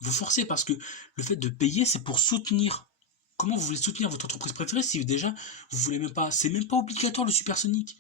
Vous forcez parce que le fait de payer, c'est pour soutenir. Comment vous voulez soutenir votre entreprise préférée si déjà vous voulez même pas. C'est même pas obligatoire le Supersonic.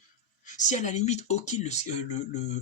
Si à la limite, ok,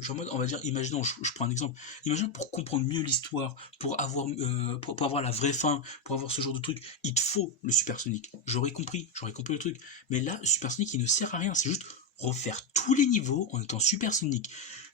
genre mode, on va dire, imaginons, je prends un exemple, imaginons pour comprendre mieux l'histoire, pour avoir la vraie fin, pour avoir ce genre de truc, il te faut le supersonique. J'aurais compris le truc. Mais là, le supersonique, il ne sert à rien, c'est juste refaire tous les niveaux en étant Super Sonic.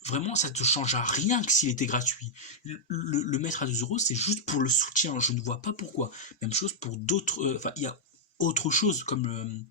Vraiment, ça te change à rien que s'il était gratuit. Le mettre à 2 euros, c'est juste pour le soutien. Je ne vois pas pourquoi. Même chose pour d'autres. Enfin, il y a autre chose comme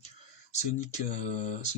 Sonic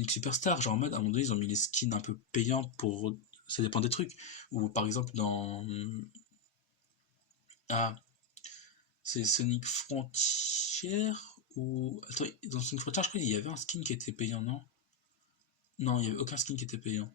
Superstar. Genre en mode, à un moment donné, ils ont mis les skins un peu payants pour. Ça dépend des trucs. Ou par exemple, dans. Ah, c'est Sonic Frontier. Ou. Attends, dans Sonic Frontier, je crois qu'il y avait un skin qui était payant, non? Non, il n'y avait aucun skin qui était payant.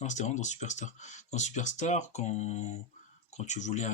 Non, c'était vraiment dans Superstar. Dans Superstar, quand tu voulais,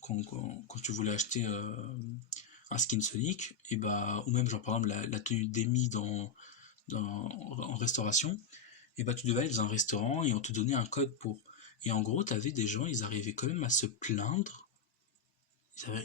quand tu voulais acheter un skin Sonic, et bah, ou même genre par exemple la tenue d'Amy en restauration, et bah tu devais aller dans un restaurant et on te donnait un code pour. Et en gros, t'avais des gens, ils arrivaient quand même à se plaindre.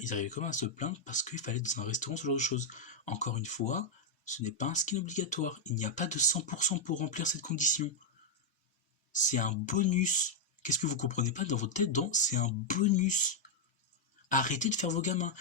Ils arrivaient quand même à se plaindre parce qu'il fallait dans un restaurant ce genre de choses. Encore une fois, ce n'est pas un skin obligatoire. Il n'y a pas de 100% pour remplir cette condition. C'est un bonus. Qu'est-ce que vous comprenez pas dans votre tête? C'est un bonus. Arrêtez de faire vos gamins.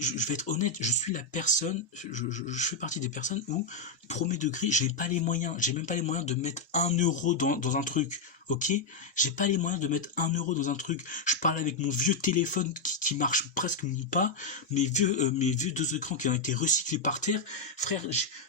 Je vais être honnête, je suis la personne, je fais partie des personnes où, premier degré, j'ai pas les moyens. J'ai même pas les moyens de mettre 1 euro dans un truc. Ok? J'ai pas les moyens de mettre 1 euro dans un truc. Je parle avec mon vieux téléphone qui marche presque pas. Mes vieux 2 écrans qui ont été recyclés par terre. Frère,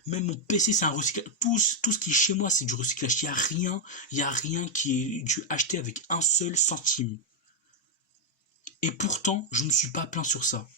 même mon PC c'est un recyclage. Tout ce qui est chez moi c'est du recyclage. Il y a rien qui est dû acheter avec un seul centime. Et pourtant, je ne me suis pas plaint sur ça.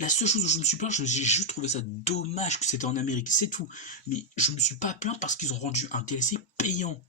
La seule chose où je me suis plaint, j'ai juste trouvé ça dommage que c'était en Amérique, c'est tout. Mais je me suis pas plaint parce qu'ils ont rendu un DLC payant.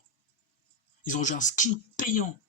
Ils ont rendu un skin payant.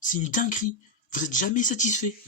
C'est une dinguerie. Vous êtes jamais satisfait.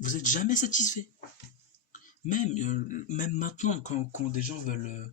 Vous êtes jamais satisfait. Même maintenant, quand des gens veulent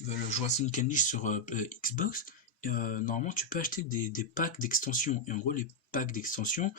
jouer à Sonic Unleashed sur Xbox, normalement tu peux acheter des packs d'extensions. Et en gros, les packs d'extensions,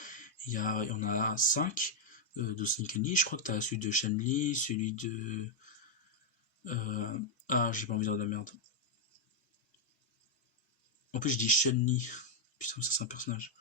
il y en a 5 de Sonic Unleashed. Je crois que tu as celui de Shenmue, celui de. Ah, j'ai pas envie de dire de la merde. En plus, je dis Chun-Li. Putain, ça c'est un personnage.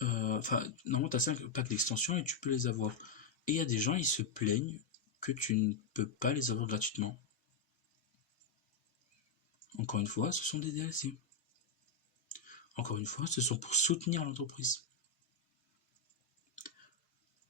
Enfin, normalement, tu as 5 packs d'extensions et tu peux les avoir. Et il y a des gens, ils se plaignent que tu ne peux pas les avoir gratuitement. Encore une fois, ce sont des DLC. Encore une fois, ce sont pour soutenir l'entreprise.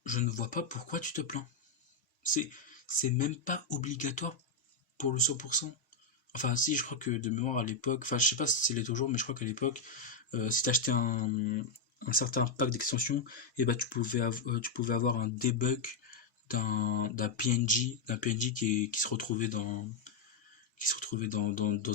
Je ne vois pas pourquoi tu te plains. C'est même pas obligatoire pour le 100%. Enfin, si, je crois que de mémoire à l'époque, enfin, je sais pas si c'est les toujours, mais je crois qu'à l'époque, si t'achetais un certain pack d'extension, et bah tu pouvais avoir un debug d'un PNJ qui se retrouvait dans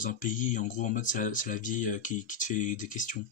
un pays, et en gros en mode c'est la vieille qui te fait des questions.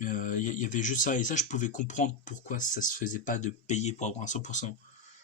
Il y avait juste ça, et ça je pouvais comprendre pourquoi ça se faisait pas de payer pour avoir un 100%.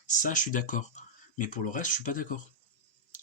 Ça je suis d'accord. Mais pour le reste, je suis pas d'accord.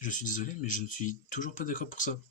Je suis désolé, mais je ne suis toujours pas d'accord pour ça.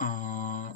Un,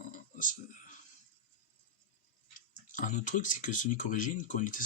un autre truc, c'est que Sonic Origins, quand il était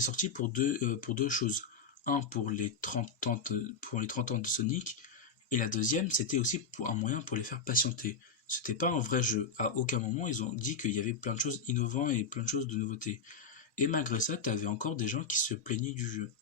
sorti pour deux choses. Un, pour les 30 ans de Sonic, et la deuxième, c'était aussi pour un moyen pour les faire patienter. C'était pas un vrai jeu. À aucun moment, ils ont dit qu'il y avait plein de choses innovantes et plein de choses de nouveautés. Et malgré ça, t'avais encore des gens qui se plaignaient du jeu,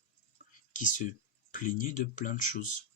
qui se plaignaient de plein de choses.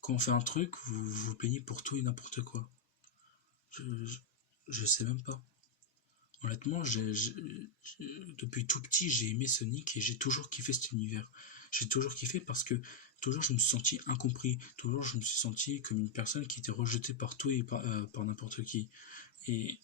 Quand on fait un truc, vous vous plaignez pour tout et n'importe quoi. Je, je, je sais même pas. Honnêtement, depuis tout petit, j'ai aimé Sonic et j'ai toujours kiffé cet univers. J'ai toujours kiffé parce que toujours je me suis senti incompris. Toujours je me suis senti comme une personne qui était rejetée par tout et par n'importe qui. Et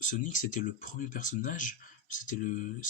Sonic, c'était le premier personnage, c'était le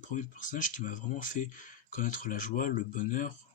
premier personnage qui m'a vraiment fait connaître la joie, le bonheur.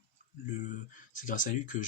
C'est grâce à lui que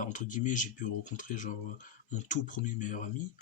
entre guillemets, j'ai pu rencontrer genre mon tout premier meilleur ami.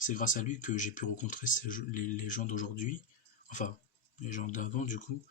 C'est grâce à lui que j'ai pu rencontrer les gens d'aujourd'hui, enfin les gens d'avant du coup,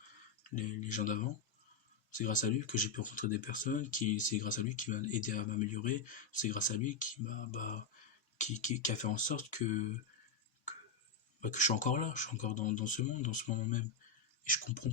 les gens d'avant. C'est grâce à lui que j'ai pu rencontrer des personnes, c'est grâce à lui qui m'a aidé à m'améliorer, c'est grâce à lui qui m'a qui a fait en sorte que je suis encore là, je suis encore dans ce monde, dans ce moment même. Et je comprends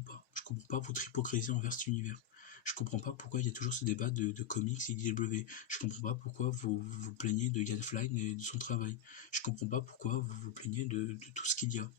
pas votre hypocrisie envers cet univers. Je comprends pas pourquoi il y a toujours ce débat de comics IDW. Je comprends pas pourquoi vous vous plaignez de Ian Flynn et de son travail. Je comprends pas pourquoi vous vous plaignez de tout ce qu'il y a.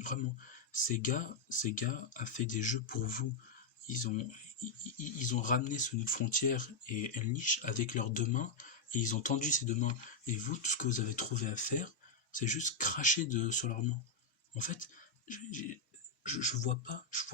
Vraiment, ces gars a fait des jeux pour vous. Ils ont, ils ont ramené Sonic Frontier et Unleash avec leurs deux mains. et ils ont tendu ces deux mains. Et vous, tout ce que vous avez trouvé à faire, c'est juste cracher sur leurs mains. En fait, je vois pas, je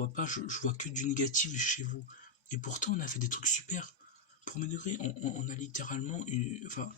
vois que du négatif chez vous. Et pourtant, on a fait des trucs super. Premier degré, on a littéralement enfin,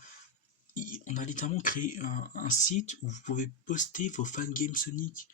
on a littéralement créé un site où vous pouvez poster vos fangames Sonic.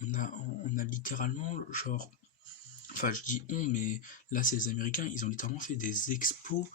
On a littéralement, genre, enfin je dis on, mais là c'est les Américains, ils ont littéralement fait des expos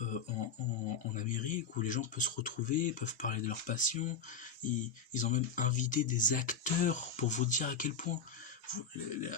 en Amérique où les gens peuvent se retrouver, peuvent parler de leur passion. Ils ont même invité des acteurs pour vous dire à quel point,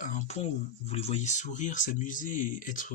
à un point où vous les voyez sourire, s'amuser et être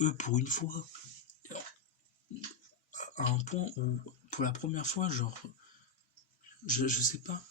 eux pour une fois. À un point où, pour la première fois, genre, je sais pas,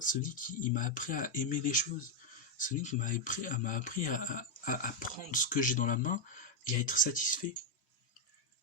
Sonic, il m'a appris à aimer les choses. Sonic m'a appris à prendre ce que j'ai dans la main et à être satisfait.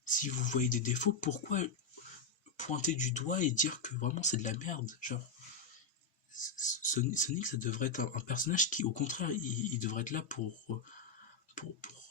Si vous voyez des défauts, pourquoi pointer du doigt et dire que vraiment c'est de la merde? Genre, Sonic, ça devrait être un personnage qui, au contraire, il devrait être là pour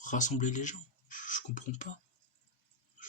rassembler les gens. Je comprends pas.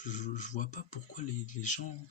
Je vois pas pourquoi les gens.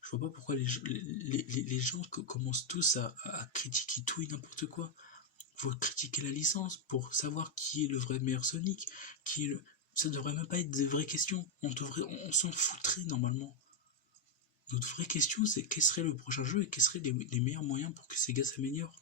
Je vois pas pourquoi les gens commencent tous à critiquer tout et n'importe quoi. Faut critiquer la licence pour savoir qui est le vrai meilleur Sonic, qui est le... Ça devrait même pas être des vraies questions. On s'en foutrait normalement. Notre vraie question, c'est quel serait le prochain jeu et quels seraient les meilleurs moyens pour que ces gars s'améliorent.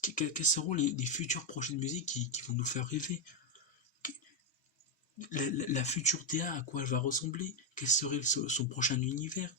Quelles seront les futures prochaines musiques qui vont nous faire rêver. La future DA, à quoi elle va ressembler. Quel serait son prochain univers.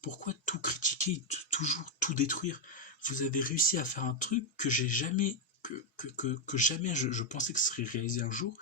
Pourquoi tout critiquer, toujours tout détruire? Vous avez réussi à faire un truc que j'ai jamais, que jamais je pensais que ce serait réalisé un jour.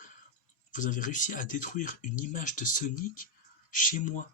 Vous avez réussi à détruire une image de Sonic chez moi.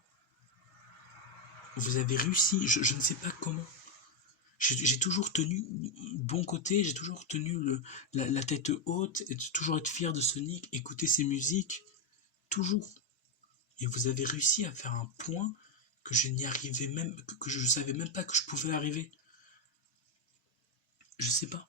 Vous avez réussi, je ne sais pas comment. J'ai toujours tenu bon côté, j'ai toujours tenu la tête haute, et toujours être fier de Sonic, écouter ses musiques, toujours. Et vous avez réussi à faire un point que je n'y arrivais même, que je ne savais même pas que je pouvais arriver. Je sais pas.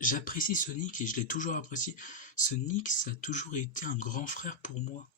J'apprécie Sonic et je l'ai toujours apprécié. Sonic, ça a toujours été un grand frère pour moi.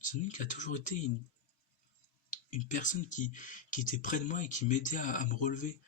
Sonic a toujours été une personne qui était près de moi et qui m'aidait à me relever.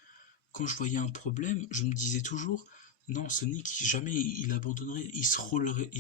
Quand je voyais un problème, je me disais toujours, non, Sonic, jamais il abandonnerait, il se releverait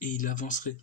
et il avancerait.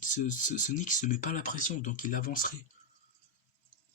Sonic se met pas la pression, donc il avancerait.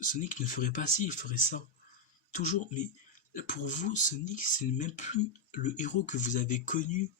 Sonic ne ferait pas ci, il ferait ça. Toujours, mais pour vous, Sonic, c'est même plus le héros que vous avez connu.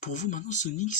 Pour vous, maintenant, Sonic,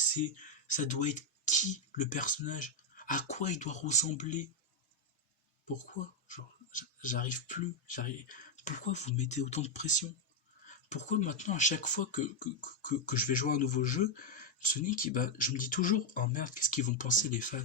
ça doit être qui, le personnage? À quoi il doit ressembler? Pourquoi? Genre, j'arrive plus. Pourquoi vous mettez autant de pression? Pourquoi maintenant, à chaque fois que je vais jouer à un nouveau jeu, Sonic, bah, je me dis toujours, oh merde, qu'est-ce qu'ils vont penser les fans?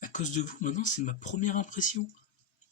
À cause de vous, maintenant, c'est ma première impression.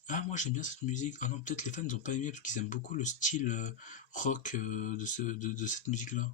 Ah, moi j'aime bien cette musique. Ah non, peut-être les fans n'ont pas aimé parce qu'ils aiment beaucoup le style rock de cette musique-là.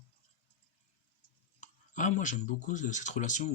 Ah, moi j'aime beaucoup cette relation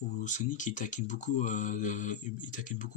où Sonic il taquine beaucoup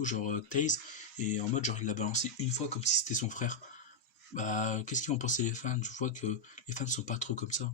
genre Taze, et en mode genre il l'a balancé une fois comme si c'était son frère. Bah, qu'est-ce qu'ils vont penser les fans? Je vois que les fans sont pas trop comme ça.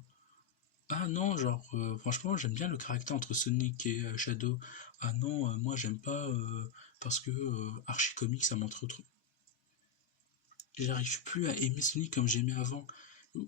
Ah non, genre, franchement, j'aime bien le caractère entre Sonic et Shadow. Ah non, moi j'aime pas parce que Archie Comics ça montre autre. J'arrive plus à aimer Sonic comme j'aimais avant.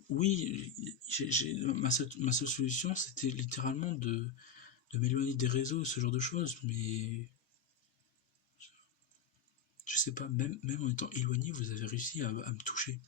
Oui, ma seule solution c'était littéralement de m'éloigner des réseaux, ce genre de choses, mais je sais pas, même en étant éloigné, vous avez réussi à me toucher.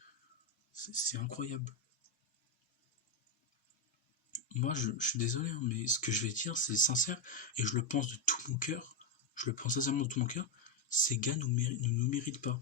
C'est incroyable. Moi, je suis désolé, hein, mais ce que je vais dire, c'est sincère, et je le pense de tout mon cœur. Je le pense sincèrement de tout mon cœur. Ces gars ne nous méritent pas.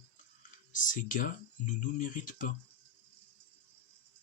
Ces gars ne nous méritent pas.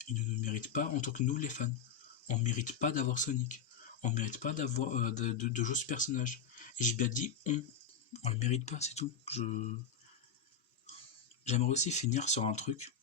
Ils ne nous méritent pas en tant que nous, les fans. On ne mérite pas d'avoir Sonic. On ne mérite pas d'avoir de jouer ce personnage. Et j'ai bien dit on le mérite pas, c'est tout. J'aimerais aussi finir sur un truc.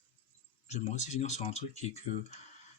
J'aimerais aussi finir sur un truc et que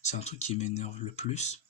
c'est un truc qui m'énerve le plus.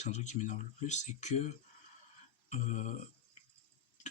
C'est un truc qui m'énerve le plus, c'est que euh,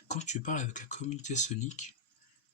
quand tu parles avec la communauté Sonic,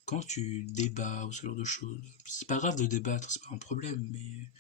quand tu débats ou ce genre de choses, c'est pas grave de débattre, c'est pas un problème, mais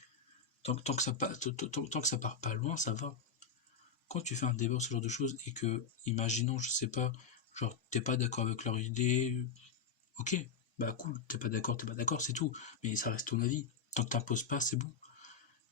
Tant que ça part pas loin, ça va. Quand tu fais un débat sur ce genre de choses et que, imaginons, je sais pas, genre, t'es pas d'accord avec leur idée, ok, bah cool, t'es pas d'accord, c'est tout. Mais ça reste ton avis. Tant que t'imposes pas, c'est bon.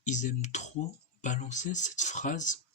Ils aiment trop balancer cette phrase: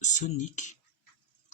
Sonic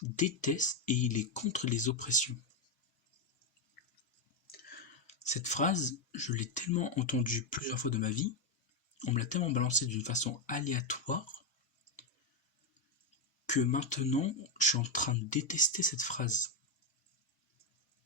déteste et il est contre les oppressions. Cette phrase, je l'ai tellement entendue plusieurs fois de ma vie, on me l'a tellement balancée d'une façon aléatoire, que maintenant, je suis en train de détester cette phrase.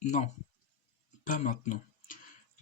Non, pas maintenant.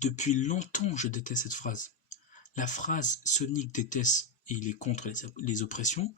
Depuis longtemps, je déteste cette phrase. La phrase Sonic déteste et il est contre les oppressions,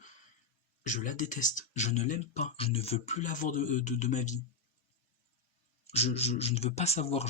je la déteste. Je ne l'aime pas. Je ne veux plus l'avoir de ma vie. Je ne veux pas savoir.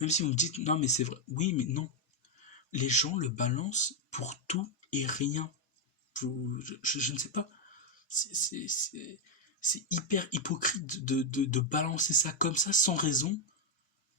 Même si vous me dites non, mais c'est vrai. Oui, mais non. Les gens le balancent pour tout et rien. Je ne sais pas. C'est hyper hypocrite de balancer ça comme ça sans raison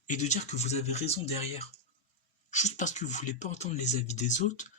et de dire que vous avez raison derrière. Juste parce que vous voulez pas entendre les avis des autres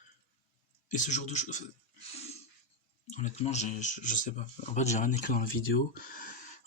et ce genre de choses. Honnêtement, je sais pas. En fait, j'ai rien écrit dans la vidéo.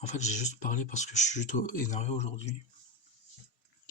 En fait, j'ai juste parlé parce que je suis juste énervé aujourd'hui.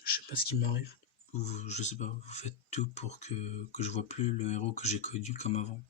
Je sais pas ce qui m'arrive. Ou je sais pas, vous faites tout pour que je vois plus le héros que j'ai connu comme avant.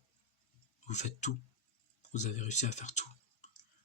Vous faites tout. Vous avez réussi à faire tout.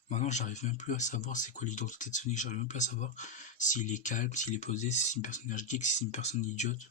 Maintenant, j'arrive même plus à savoir c'est quoi l'identité de Sonic. J'arrive même plus à savoir s'il est calme, s'il est posé, si c'est une personne geek, si c'est une personne idiote.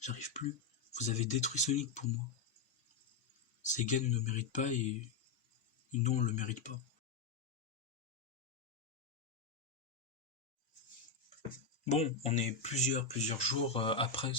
J'arrive plus. Vous avez détruit Sonic pour moi. Sega ne le mérite pas et nous on le mérite pas. Bon, on est plusieurs jours après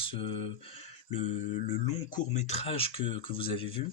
le long court métrage que vous avez vu.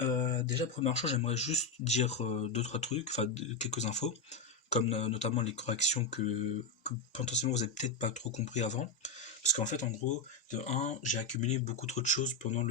Déjà, première chose, j'aimerais juste dire deux, trois trucs, enfin quelques infos, comme notamment les corrections que potentiellement vous avez peut-être pas trop compris avant. Parce qu'en fait, en gros, de un, j'ai accumulé beaucoup trop de choses pendant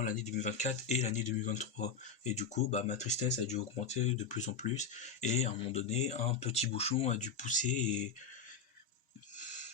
l'année 2024 et l'année 2023. Et du coup, bah, ma tristesse a dû augmenter de plus en plus. Et à un moment donné, un petit bouchon a dû pousser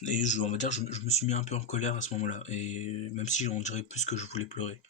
on va dire, je me suis mis un peu en colère à ce moment-là. Et même si on dirait plus que je voulais pleurer.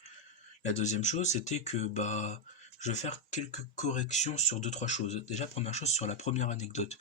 La deuxième chose, c'était que bah, je vais faire quelques corrections sur deux, trois choses. Déjà, première chose, sur la première anecdote.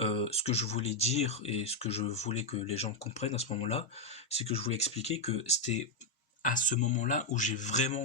Ce que je voulais dire et ce que je voulais que les gens comprennent à ce moment-là, c'est que je voulais expliquer que c'était à ce moment-là où j'ai vraiment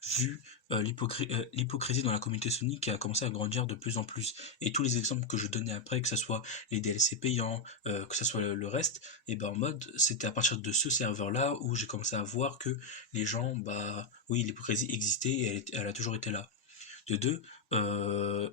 vu l'hypocrisie dans la communauté Sony qui a commencé à grandir de plus en plus. Et tous les exemples que je donnais après, que ce soit les DLC payants, que ce soit le reste, et ben en mode, c'était à partir de ce serveur-là où j'ai commencé à voir que les gens, bah oui, l'hypocrisie existait et elle a toujours été là. De deux,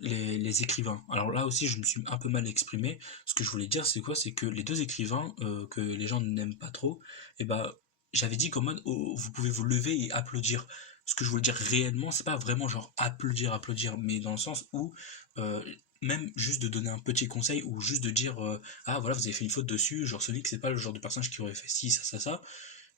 les écrivains. Alors là aussi, je me suis un peu mal exprimé. Ce que je voulais dire, c'est quoi? C'est que les deux écrivains que les gens n'aiment pas trop, et bah, j'avais dit qu'en mode, oh, vous pouvez vous lever et applaudir. Ce que je voulais dire réellement, c'est pas vraiment genre applaudir, mais dans le sens où euh, même juste de donner un petit conseil ou juste de dire ah voilà, vous avez fait une faute dessus, genre Sonic, c'est pas le genre de personnage qui aurait fait ci, ça,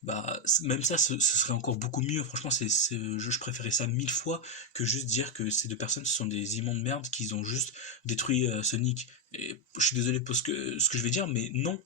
bah même ça ce serait encore beaucoup mieux. Franchement, je préférais ça mille fois que juste dire que ces deux personnes ce sont des immondes merdes qui ont juste détruit Sonic. Et je suis désolé pour ce que je vais dire, mais non,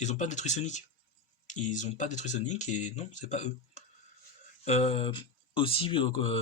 ils ont pas détruit Sonic. Ils ont pas détruit Sonic et non, c'est pas eux. Euh, Aussi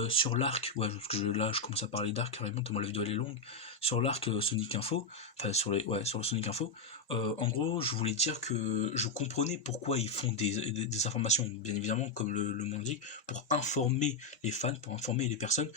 sur l'arc, ouais, parce que là je commence à parler d'arc carrément tellement la vidéo elle est longue. Sur l'arc Sonic Info, enfin sur le Sonic Info, en gros je voulais dire que je comprenais pourquoi ils font des informations, bien évidemment comme le nom dit, pour informer les fans, pour informer les personnes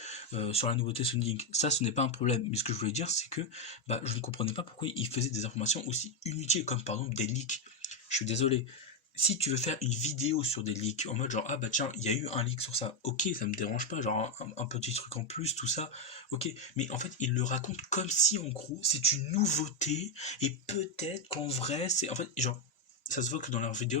sur la nouveauté Sonic. Ça ce n'est pas un problème, mais ce que je voulais dire c'est que bah, je ne comprenais pas pourquoi ils faisaient des informations aussi inutiles comme par exemple des leaks. Je suis désolé, si tu veux faire une vidéo sur des leaks, en mode genre, ah bah tiens, il y a eu un leak sur ça, ok, ça me dérange pas, genre un petit truc en plus, tout ça, ok, mais en fait, il le raconte comme si en gros, c'est une nouveauté, et peut-être qu'en vrai, c'est. En fait, genre, ça se voit que dans leurs vidéos,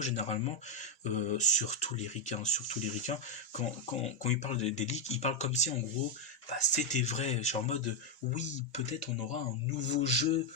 généralement, surtout les ricains, quand ils parlent des leaks, ils parlent comme si en gros, bah, c'était vrai, genre en mode, oui, peut-être on aura un nouveau jeu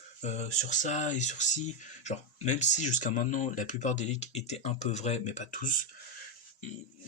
sur ça et sur ci. Genre, même si jusqu'à maintenant la plupart des leaks étaient un peu vrais, mais pas tous,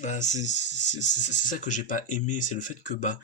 bah c'est ça que j'ai pas aimé, c'est le fait que bah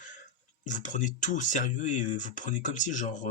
vous prenez tout au sérieux et vous prenez comme si genre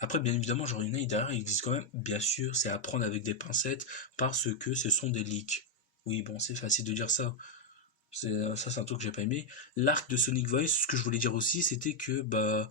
après bien évidemment genre une derrière il existe quand même, bien sûr c'est à prendre avec des pincettes parce que ce sont des leaks. Oui, bon, c'est facile de dire ça. Ça, c'est un truc que j'ai pas aimé. L'arc de Sonic Voice, ce que je voulais dire aussi, c'était que bah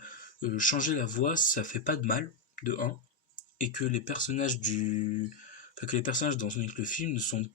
changer la voix, ça fait pas de mal, de un, et que les personnages enfin, que les personnages dans Sonic le film ne sont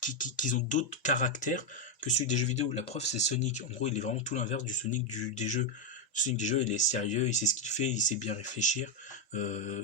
qu'ils ont d'autres caractères que celui des jeux vidéo. La preuve, c'est Sonic. En gros, il est vraiment tout l'inverse du Sonic des jeux. Le Sonic des jeux, il est sérieux, il sait ce qu'il fait, il sait bien réfléchir. On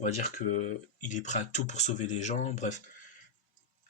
va dire que il est prêt à tout pour sauver les gens. Bref,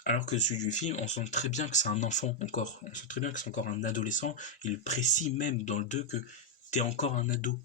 alors que celui du film, on sent très bien que c'est un enfant encore. On sent très bien que c'est encore un adolescent. Il précise même dans le 2 que t'es encore un ado.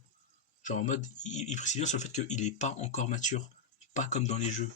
Genre en mode, il précise bien sur le fait qu'il est pas encore mature. Pas comme dans les jeux.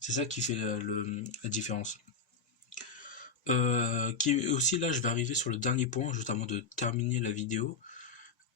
C'est ça qui fait la différence. Qui est aussi là, je vais arriver sur le dernier point, juste avant de terminer la vidéo.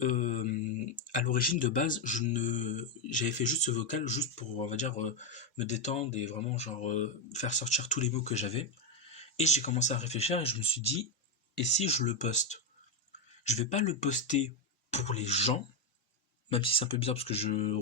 À l'origine de base, j'avais fait juste ce vocal juste pour, on va dire, me détendre et vraiment genre faire sortir tous les mots que j'avais. Et j'ai commencé à réfléchir et je me suis dit, et si je le poste? Je vais pas le poster pour les gens, même si c'est un peu bizarre parce que je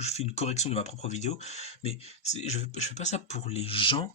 fais une correction de ma propre vidéo, mais je fais pas ça pour les gens,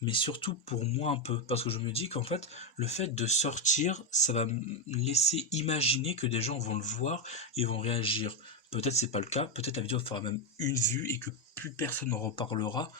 mais surtout pour moi un peu, parce que je me dis qu'en fait, le fait de sortir, ça va me laisser imaginer que des gens vont le voir et vont réagir. Peut-être c'est pas le cas, peut-être la vidéo fera même une vue et que plus personne n'en reparlera,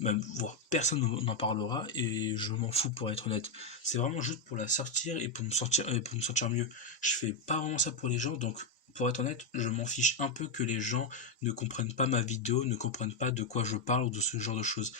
même voire personne n'en parlera et je m'en fous pour être honnête. C'est vraiment juste pour la sortir et pour me sentir mieux. Je fais pas vraiment ça pour les gens, donc pour être honnête, je m'en fiche un peu que les gens ne comprennent pas ma vidéo, ne comprennent pas de quoi je parle ou de ce genre de choses.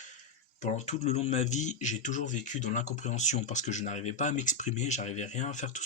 Pendant tout le long de ma vie, j'ai toujours vécu dans l'incompréhension parce que je n'arrivais pas à m'exprimer, j'arrivais rien à faire tout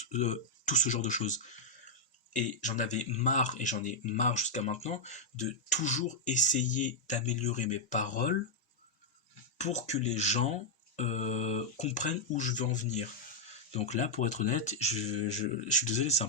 ce genre de choses. Et j'en avais marre, et j'en ai marre jusqu'à maintenant, de toujours essayer d'améliorer mes paroles pour que les gens comprennent où je veux en venir. Donc là, pour être honnête, je suis désolé, c'est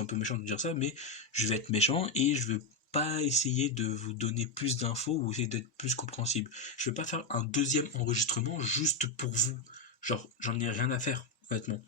un peu méchant de dire ça, mais je vais être méchant et je vais pas essayer de vous donner plus d'infos ou essayer d'être plus compréhensible. Je vais pas faire un deuxième enregistrement juste pour vous. Genre, j'en ai rien à faire, honnêtement.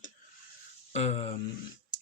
Euh,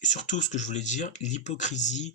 Surtout, ce que je voulais dire, l'hypocrisie,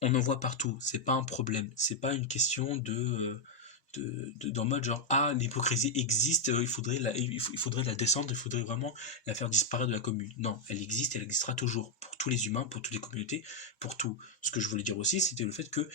on en voit partout. C'est pas un problème. C'est pas une question d'en mode genre ah l'hypocrisie existe, il faudrait la descendre, il faudrait vraiment la faire disparaître de la commune. Non, elle existe, elle existera toujours pour tous les humains, pour toutes les communautés, pour tout. Ce que je voulais dire aussi, c'était le fait que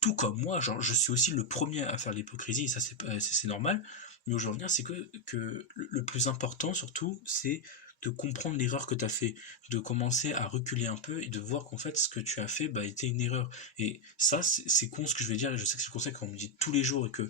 tout comme moi, genre je suis aussi le premier à faire l'hypocrisie, et ça c'est normal. Mais aujourd'hui, c'est que le plus important surtout, c'est de comprendre l'erreur que tu as fait, de commencer à reculer un peu et de voir qu'en fait ce que tu as fait bah, était une erreur. Et ça, c'est con ce que je vais dire, et je sais que c'est le conseil qu'on me dit tous les jours et que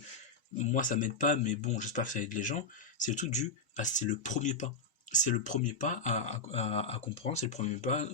moi ça m'aide pas, mais bon, j'espère que ça aide les gens. C'est le truc bah, c'est le premier pas. C'est le premier pas à comprendre, c'est le premier pas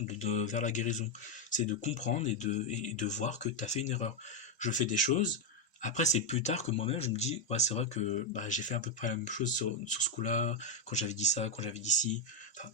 vers la guérison. C'est de comprendre et de voir que tu as fait une erreur. Je fais des choses, après c'est plus tard que moi-même je me dis, ouais c'est vrai que bah, j'ai fait à peu près la même chose sur ce coup-là, quand j'avais dit ça, quand j'avais dit ci. Enfin,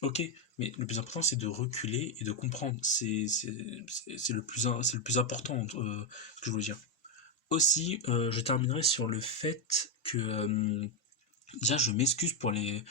ok, mais le plus important c'est de reculer et de comprendre. C'est le plus important, ce que je voulais dire. Aussi, je terminerai sur le fait que déjà je m'excuse pour les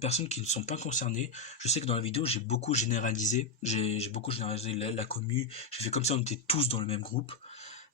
personnes qui ne sont pas concernées. Je sais que dans la vidéo j'ai beaucoup généralisé, j'ai beaucoup généralisé la commu, j'ai fait comme si on était tous dans le même groupe.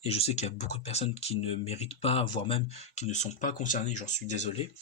Et je sais qu'il y a beaucoup de personnes qui ne méritent pas, voire même qui ne sont pas concernées, j'en suis désolé.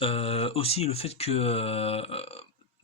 Aussi le fait que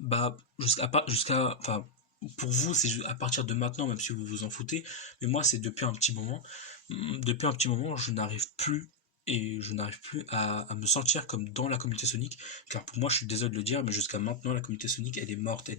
bah enfin pour vous c'est à partir de maintenant même si vous vous en foutez, mais moi c'est depuis un petit moment. Depuis un petit moment je n'arrive plus et je n'arrive plus à me sentir comme dans la communauté Sonic, car pour moi je suis désolé de le dire mais jusqu'à maintenant la communauté Sonic elle est morte,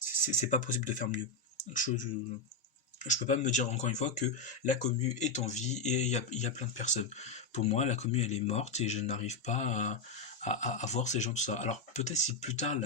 c'est pas possible de faire mieux. Je peux pas me dire encore une fois que la commu est en vie et il y a plein de personnes. Pour moi, la commu elle est morte et je n'arrive pas à voir ces gens tout ça. Alors peut-être si plus tard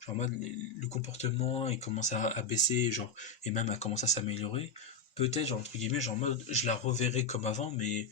genre moi, le comportement il commence à baisser genre et même à commencer à s'améliorer, peut-être genre entre guillemets genre mode je la reverrai comme avant mais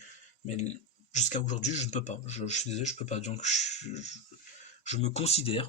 jusqu'à aujourd'hui je ne peux pas. Je suis désolé je peux pas donc je me considère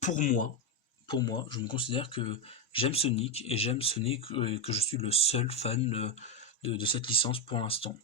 pour moi, je me considère que j'aime Sonic et j'aime Sonic que je suis le seul fan de cette licence pour l'instant.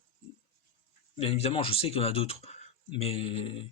Bien évidemment, je sais qu'il y en a d'autres, mais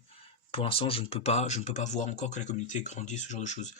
pour l'instant, je ne peux pas voir encore que la communauté grandit, ce genre de choses.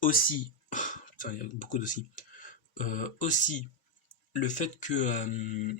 Aussi, putain, il y a beaucoup d'aussi. Aussi, le fait que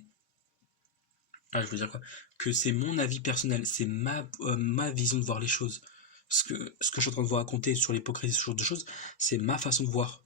Ah, je veux dire quoi? Que c'est mon avis personnel, c'est ma vision de voir les choses. Ce que je suis en train de vous raconter sur l'hypocrisie, ce genre de choses, c'est ma façon de voir.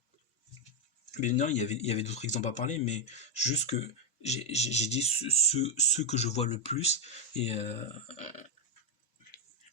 Mais non, il y avait d'autres exemples à parler, mais juste que j'ai dit ce que je vois le plus et, euh,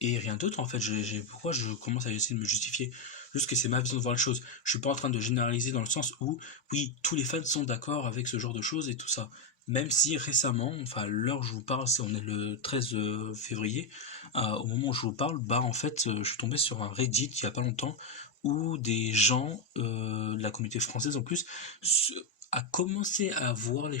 et rien d'autre en fait. Pourquoi je commence à essayer de me justifier? Juste que c'est ma vision de voir les choses. Je suis pas en train de généraliser dans le sens où, oui, tous les fans sont d'accord avec ce genre de choses et tout ça. Même si récemment, enfin, à l'heure où je vous parle, on est le 13 février, au moment où je vous parle, bah en fait, je suis tombé sur un Reddit il y a pas longtemps où des gens de la communauté française en plus se- a commencé à voir les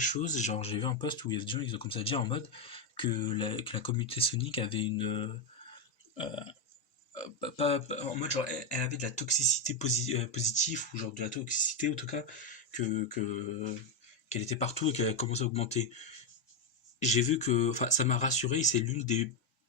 choses. Genre, j'ai vu un post où il y avait des gens qui ont commencé à dire en mode que la communauté Sonic avait en mode genre elle avait de la toxicité positive ou genre de la toxicité en tout cas qu'elle était partout et qu'elle a commencé à augmenter. J'ai vu que enfin ça m'a rassuré et c'est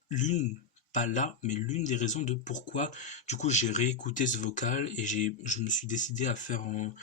l'une pas là mais l'une des raisons de pourquoi du coup j'ai réécouté ce vocal et je me suis décidé à faire une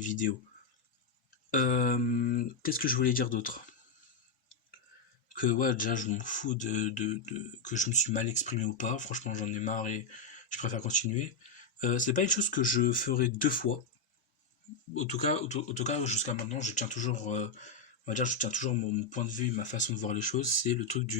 vidéo. Qu'est-ce que je voulais dire d'autre? Que ouais, déjà je m'en fous que je me suis mal exprimé ou pas, franchement j'en ai marre et je préfère continuer. C'est pas une chose que je ferai deux fois. Au tout cas jusqu'à maintenant, je tiens toujours, on va dire, je tiens toujours mon point de vue, ma façon de voir les choses. C'est le truc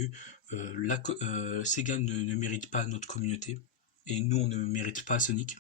Sega ne mérite pas notre communauté et nous on ne mérite pas Sonic.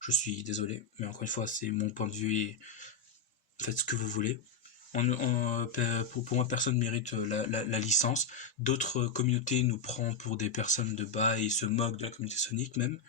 Je suis désolé, mais encore une fois, c'est mon point de vue et faites ce que vous voulez. Pour moi, personne ne mérite la licence. D'autres communautés nous prennent pour des personnes de bas et se moquent de la communauté Sonic même.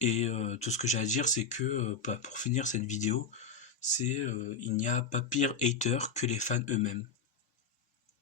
Et tout ce que j'ai à dire, c'est que bah, pour finir cette vidéo, il n'y a pas pire hater que les fans eux-mêmes.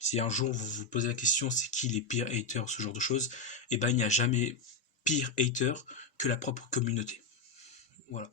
Si un jour vous vous posez la question, c'est qui les pires haters, ce genre de choses, et ben il n'y a jamais pire hater que la propre communauté. Voilà.